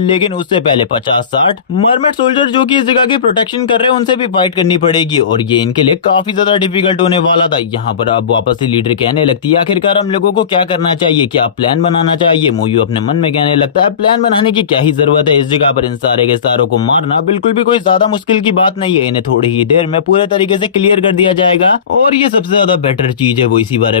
लेकिन उससे पहले 50-60 मरमेड सोल्जर जो कि इस जगह की प्रोटेक्शन कर रहे हैं उनसे भी फाइट करनी पड़ेगी, और ये इनके लिए काफी ज्यादा डिफिकल्ट होने वाला था। यहाँ पर अब वापस से लीडर कहने लगती है आखिरकार हम लोगों को क्या करना चाहिए, क्या प्लान बनाना चाहिए। मोयू अपने मन में कहने लगता है प्लान बनाने की क्या ही जरूरत है, इस जगह पर इन सारे के सारों को मारना बिल्कुल भी कोई ज्यादा मुश्किल की बात नहीं है, इन्हें थोड़ी ही देर में पूरे तरीके से क्लियर कर दिया जाएगा, और ये सबसे ज्यादा बेटर चीज है। वो इसी बारे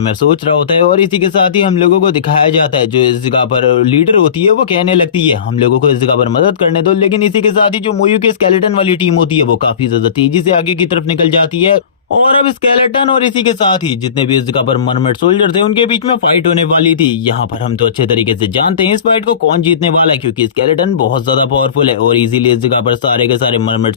में सोच रहा होता है, और इसी के साथ ही हम लोगों को दिखाया जाता है जो इस जगह पर लीडर होती है वो कहने लगती है हम लोगों को इस जगह पर मदद करने दो, लेकिन इसी के साथ ही जो मोयू के स्केलेटन वाली टीम होती है वो काफी ज्यादा तेजी से आगे की तरफ निकल जाती है, और अब स्केलेटन और इसी के साथ ही जितने भी इस जगह पर मरमेड सोल्जर थे उनके बीच में फाइट होने वाली थी। यहाँ पर हम तो अच्छे तरीके से जानते हैं इस फाइट को कौन जीतने वाला है, क्योंकि स्केलेटन बहुत ज्यादा पावरफुल है, और इजीली इस जगह पर सारे के सारे मरमेड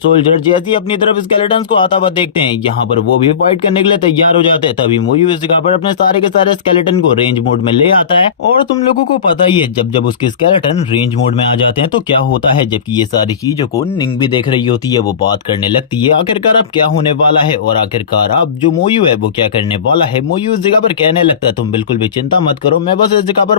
सोल्जर जैसे ही अपनी तरफ स्केलेटन को आता हुआ देखते हैं यहाँ पर वो भी फाइट करने के लिए तैयार हो जाते हैं। तभी मोयू इस जगह पर अपने सारे के सारे स्केलेटन को रेंज मोड में ले आता है, और तुम लोगों को पता ही है जब जब उसके स्केलेटन रेंज मोड में आ जाते हैं तो क्या होता है, जबकि ये सारी चीजों को निंग भी देख रही होती है। वो बात करने लगती है आखिरकार अब क्या होने वाला है, और आखिरकार अब जो मोयू है वो क्या करने वाला है। मोयू इस जगह पर कहने लगता है तुम बिल्कुल भी चिंता मत करो, मैं बस इस जगह पर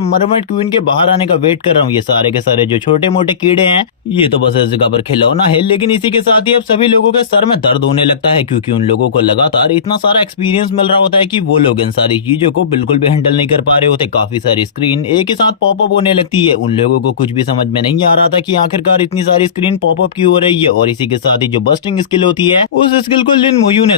मरमेड क्वीन के बाहर आने का वेट कर रहा हूँ। ये सारे के सारे जो छोटे मोटे कीड़े हैं ये तो बस इस जगह पर खिलौना है, लेकिन इसी के साथ ही अब सभी लोगों के सर में दर्द होने लगता है, क्योंकि उन लोगों को लगातार इतना सारा एक्सपीरियंस मिल रहा होता है कि वो लोग इन सारी चीजों को बिल्कुल भी हैंडल नहीं कर पा रहे होते। काफी सारी स्क्रीन एक ही साथ पॉपअप होने लगती है, उन लोगों को कुछ भी समझ में नहीं आ रहा था कि आखिरकार इतनी सारी स्क्रीन पॉपअप क्यों हो रही है। और इसी के साथ ही जो बस्टिंग स्किल होती है उस स्किल को लिन मोयू ने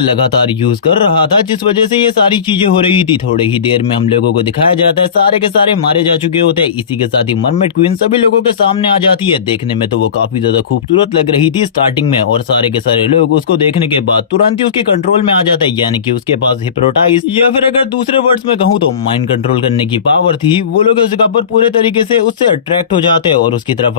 लगातार यूज कर रहा था, जिस वजह से ये सारी चीजें हो रही थी। थोड़ी ही देर में हम लोगों को दिखाया जाता है सारे के सारे मारे जा चुके होते हैं। इसी के साथ ही मरमेड क्वीन सभी लोगों के सामने आ जाती है। देखने में तो वो काफी ज्यादा खूबसूरत लग रही थी स्टार्टिंग में, और सारे के सारे लोग उसको देखने के बाद तुरंत ही उसके कंट्रोल में आ जाते हैं, यानी कि उसके पास हिप्नोटाइज या फिर अगर दूसरे वर्ड्स में कहूँ तो माइंड कंट्रोल करने की पावर थी। वो लोग इस जगह पर पूरे तरीके से उससे अट्रैक्ट हो जाते हैं और उसकी तरफ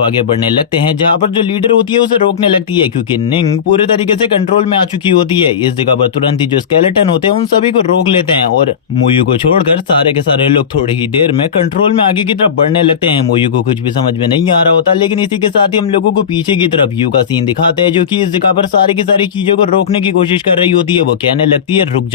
आगे बढ़ने लगते हैं, जहाँ पर जो लीडर होती है उसे रोकने लगती है, क्योंकि निंग पूरे तरीके से कंट्रोल में आ चुकी होती है। इस जगह पर तुरंत ही जो स्केलेटन होते हैं उन सभी को रोक लेते हैं, और मोयू को छोड़कर सारे के सारे लोग थोड़ी ही देर में कंट्रोल में आगे की तरफ बढ़ने लगते हैं। मोयू को कुछ भी समझ में नहीं आ रहा होता, लेकिन इसी के साथ ही हम लोगों को पीछे की तरफ यू का सीन दिखाते हैं, जो कि इस जगह पर सारी की सारी चीजों को रोकने की कोशिश कर रही होती है। वो कहने लगती है रुक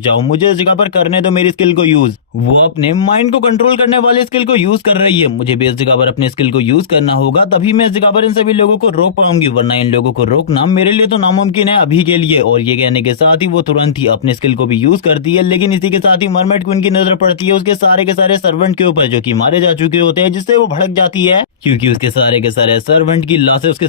जाओ मुझे इस जगह पर करने दो मेरी स्किल को यूज। वो अपने माइंड को कंट्रोल करने वाले स्किल को यूज कर रही है, मुझे भी इस जगह पर अपने स्किल को यूज करना होगा, तभी मैं इस जगह पर इन सभी लोगों को रोक पाऊंगी, वरना इन लोगों को रोकना मेरे लिए तो नामुमकिन है अभी के लिए। और ये कहने के साथ ही वो तुरंत ही अपने स्किल को भी यूज करती है, लेकिन इसी के साथ ही मरमेड क्वीन की नजर पड़ती है उसके सारे के सारे सर्वेंट के ऊपर जो कि मारे जा चुके होते हैं, जिससे वो भड़क जाती है, क्योंकि उसके सारे के सारे सर्वेंट की लाशें उसके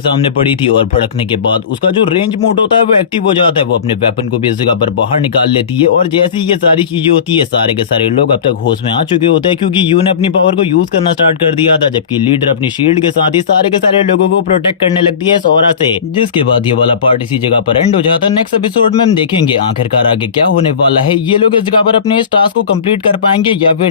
सामने पड़ी थी। और भड़कने के बाद उसका जो रेंज मोड होता है वो एक्टिव हो जाता है। वो अपने वेपन को भी इस जगह पर बाहर निकाल लेती है, और जैसे ही ये सारी चीजें होती है सारे के सारे लोग अब तक होश में आ चुके होते हैं, क्योंकि यू ने अपनी पावर को यूज करना स्टार्ट कर दिया था, जबकि लीडर अपनी शील्ड के साथ ही सारे के सारे लोगों को प्रोटेक्ट करने लगती है इस ऑरा से। जिसके बाद ये वाला पार्ट इसी जगह पर एंड हो जाता है। नेक्स्ट एपिसोड में हम देखेंगे आखिरकार आगे क्या होने वाला है, ये लोग इस जगह पर अपने इस टास्क को कंप्लीट कर पाएंगे या फिर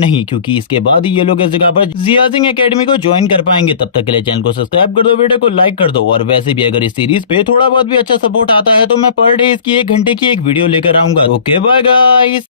नहीं, क्योंकि इसके बाद ये लोग इस जगह पर जियाजिंग एकेडमी को ज्वाइन कर पाएंगे। तब तक के लिए चैनल को सब्सक्राइब कर दो, वीडियो को लाइक कर दो, और वैसे भी अगर इस सीरीज पे थोड़ा बहुत भी अच्छा सपोर्ट आता है तो मैं पर डे इसकी 1 घंटे की एक वीडियो लेकर आऊंगा। Okay bye guys.